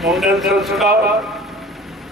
मुंडन संस्कार,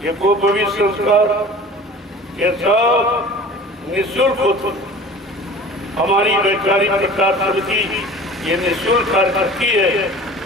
यज्ञोपवीत संस्कार, ये सब निःशुल्क होते। हमारी वैचारिक विकास समिति ये निःशुल्क कार्य करती है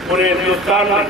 पूरे हिंदुस्तान में।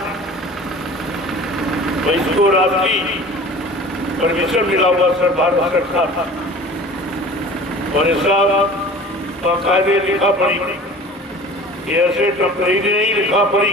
तो इसको राष्ट्रीय परमिशन मिला हुआ सर भारत सरकार, और ऐसा बाकायदे लिखा पड़ी, ऐसे कंपनी ने नहीं लिखा पड़ी।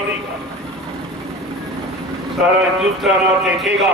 सारा हिंदुस्तान आप देखेगा,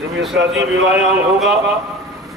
जब ये शादी विवाह होगा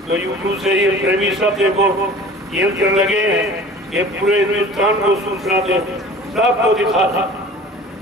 तो यूट्यूब से ये प्रेमी सब देखो यंत्र लगे हैं, ये पूरे हिंदुस्तान को सूचना दे, सबको दिखा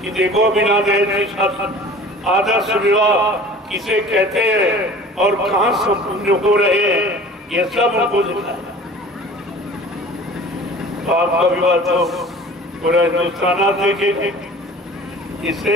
कि देखो बिना दहेज की शादी आदर्श विवाह किसे कहते हैं और कहाँ संपूर्ण हो रहे हैं, ये सब उनको दिखाया। आपका विवाह तो पूरा हिंदुस्तान आप देखेंगे, इससे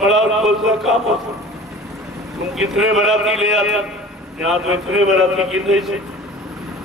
बड़ा का काम होता। तुम कितने बराती ले आते, यहाँ तो इतने बराती गिनने से,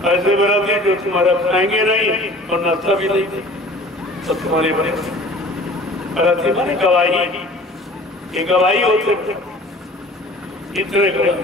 ऐसे बराती जो तुम्हारा खाएंगे नहीं और नाश्ता भी नहीं दे, तो तुम्हारे बराती माने गवाही, ये गवाही होते इतने गवाही,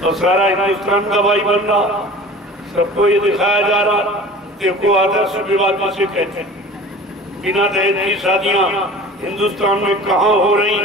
और सारा हिंदुस्तान गवाही बन रहा, सबको ये दिखाया जा रहा। देखो आदर्श विवाह जिसे कहते हैं, बिना दहेज की शादियां हिंदुस्तान में कहाँ हो रही,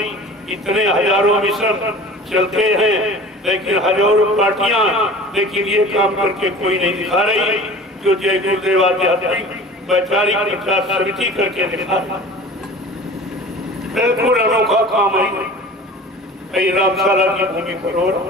इतने हजारों मिशन चलते हैं, लेकिन हजारों पार्टियां, लेकिन ये काम करके कोई नहीं दिखा रही, जो जय गुरुदेव आध्यात्मिक वैचारिक विकास समिति करके दिखा रही। बिल्कुल अनोखा काम है, कई रामशाला की भूमि पर हो रहा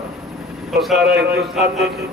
और सारा हिंदुस्तान देखे।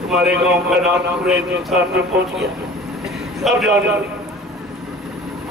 तुम्हारे गांव का नाम पूरे हिंदुस्तान में पहुंच गया, सब जान रहे।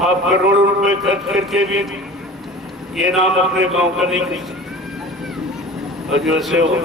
आप करोड़ों रुपए खर्च करके भी ये नाम अपने गांव का नहीं कर सकते, और जो ऐसे हो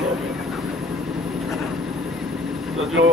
तो जो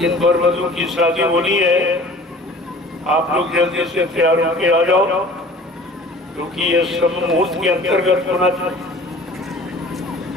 इन बरबदों की शादी होनी है, आप लोग जल्दी से तैयार होके आ जाओ, क्योंकि ये सब मुहूर्त के अंतर्गत होना चाहिए।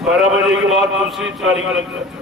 12 बजे के बाद दूसरी तारीख लग जाती,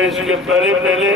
इसके पहले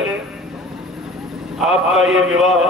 आपका ये विवाह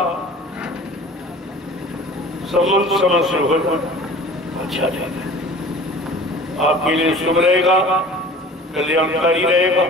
संबंध समय से हो अच्छा रहेगा, आपके लिए शुभ रहेगा, कल्याणकारी रहेगा।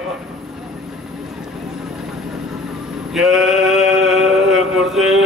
जय गुरुदेव,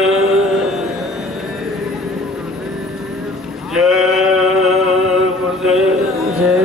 जय गुरुदेव, जय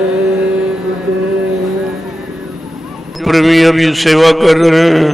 गुरुदेव। प्रेमी अभी सेवा कर रहे हैं,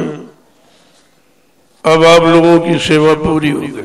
अब आप लोगों की सेवा पूरी हो गई।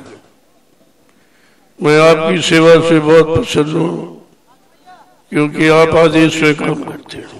मैं आपकी सेवा से बहुत प्रसन्न हूँ, क्योंकि आप आदेश से काम करते हो।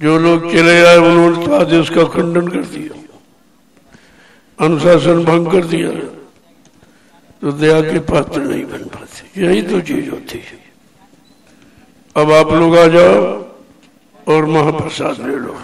जो लोग चले आए उन्होंने तो आदेश का खंडन कर दिया, अनुशासन भंग कर दिया, तो दया के पात्र नहीं बन पाते। यही तो चीज होती है। अब आप लोग आ जाओ और महाप्रसाद ले लो।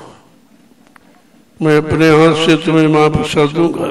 मैं अपने हाथ से तुम्हें महाप्रसाद दूंगा,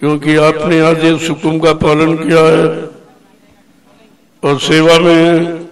क्योंकि आपने आदेश हुक्म का पालन किया है और सेवा में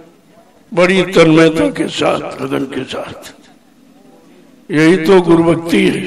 बड़ी तन्मयता के साथ, लगन के साथ। यही तो गुरु भक्ति है,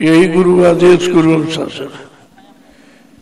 यही गुरु आदेश, गुरु अनुशासन है।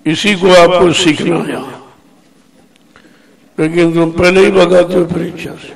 इसी को आपको सीखना है। लेकिन तुम पहले ही भगाते हो परीक्षा से,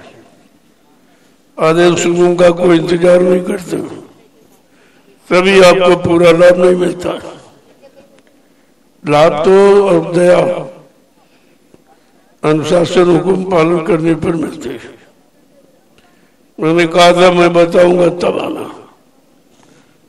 आदेश हुक्म का कोई इंतजार नहीं करते हो, तभी आपको पूरा लाभ नहीं मिलता। लाभ तो और दया अनुशासन हुक्म पालन करने पर मिलते हैं। मैंने कहा था मैं बताऊंगा तब आना,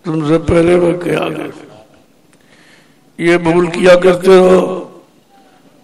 तुमसे पहले वह के आ गए। ये भूल किया करते हो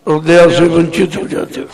और दया से वंचित हो जाते हो।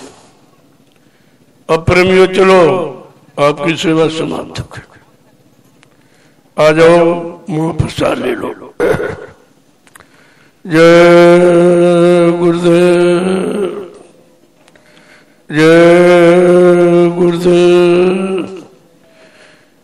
अब प्रेमियों चलो, आपकी सेवा समाप्त हो गई। आ जाओ, महाप्रसाद ले लो। जय गुरुदेव, जय गुरुदेव।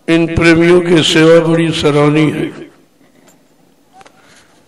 इन प्रेमियों की सेवा बड़ी सराहनीय है,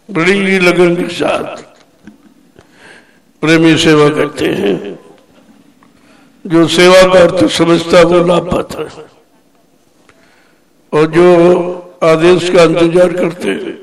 बड़ी लगन के साथ प्रेमी सेवा करते हैं। जो सेवा का अर्थ समझता है वो लाभ पाता है, और जो आदेश का इंतजार करते हैं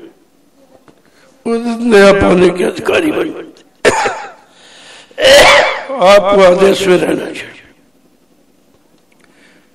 वो नया पाने के अधिकारी बन जाते। आपको आदेश में रहना चाहिए।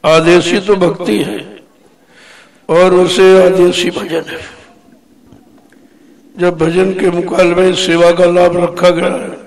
आदेश ही तो भक्ति है और उसे आदेश ही भजन है। जब भजन के मुकाबले में सेवा का लाभ रखा गया है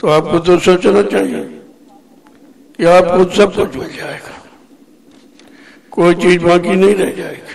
तो आपको तो सोचना चाहिए कि आपको सब कुछ मिल जाएगा, कोई चीज बाकी नहीं रह जाएगी।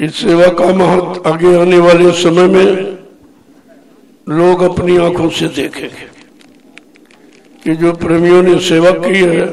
इस सेवा का महत्व आगे आने वाले समय में लोग अपनी आंखों से देखेंगे कि जो प्रेमियों ने सेवा की है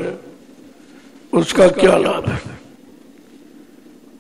उसका क्या लाभ है।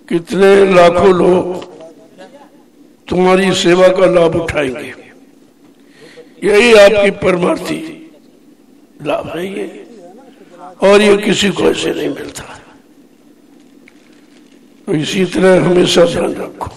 कितने लाखों लोग तुम्हारी सेवा का लाभ उठाएंगे। यही आपकी परमार्थी लाभ है ये, और ये किसी को ऐसे नहीं मिलता। तो इसी तरह हमेशा ध्यान रखो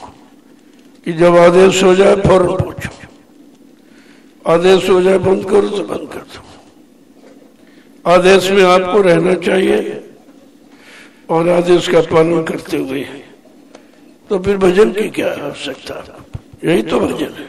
कि जब आदेश हो जाए फौरन पूछो, आदेश हो जाए बंद करो तो बंद कर दो। आदेश में आपको रहना चाहिए और आदेश का पालन करते हुए, तो फिर भजन की क्या आवश्यकता। यही तो भजन है।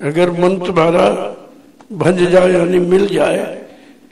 अगर मन तुम्हारा भंज जाए यानी मिल जाए,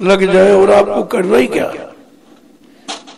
लग जाए, और आपको करना ही क्या।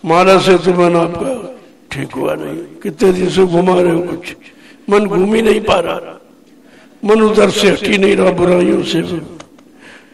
माला से तो मन आपका ठीक हुआ नहीं, कितने दिन से घुमा रहे हो, कुछ मन घूम ही नहीं पा रहा, मन उधर से हट ही नहीं रहा, बुराइयों से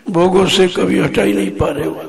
भोगों से कभी हटा ही नहीं पा रहे हो।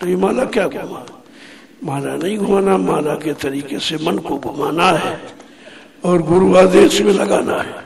तो ये माला क्या घुमा। माला नहीं घुमाना, माला के तरीके से मन को घुमाना है और गुरु आदेश में लगाना है,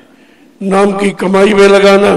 नाम की कमाई में लगाना,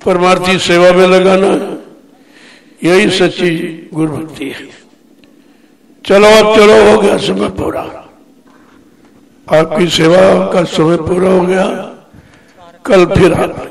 परमार्थी सेवा में लगाना। यही सच्ची गुरु भक्ति है। चलो अब चलो, हो गया समय पूरा, आपकी सेवा का समय पूरा हो गया। कल फिर आप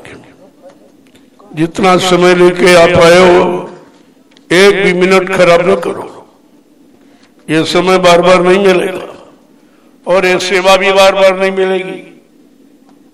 जितना समय लेके आप आए हो, एक भी मिनट खराब न करो। ये समय बार बार नहीं मिलेगा और ये सेवा भी बार बार नहीं मिलेगी।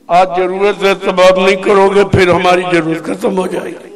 आज जरूरत है तब आप नहीं करोगे, फिर हमारी जरूरत खत्म हो जाएगी,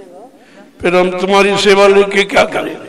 फिर हम तुम्हारी सेवा लेके क्या करेंगे।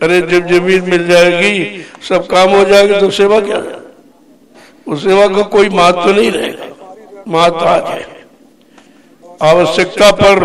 अरे जब जमीन मिल जाएगी, सब काम हो जाएगा, तो सेवा क्या है। उस सेवा का कोई महत्व नहीं रहेगा। महत्व आज है। आवश्यकता पर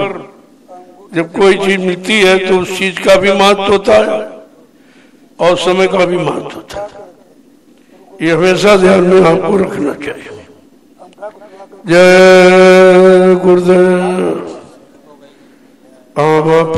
जब कोई चीज मिलती है तो उस चीज का भी महत्व होता है और समय का भी महत्व होता है। ये हमेशा ध्यान में आपको रखना चाहिए। जय गुरुदेव। आप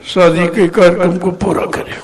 शादी के कार्यक्रम को पूरा करें।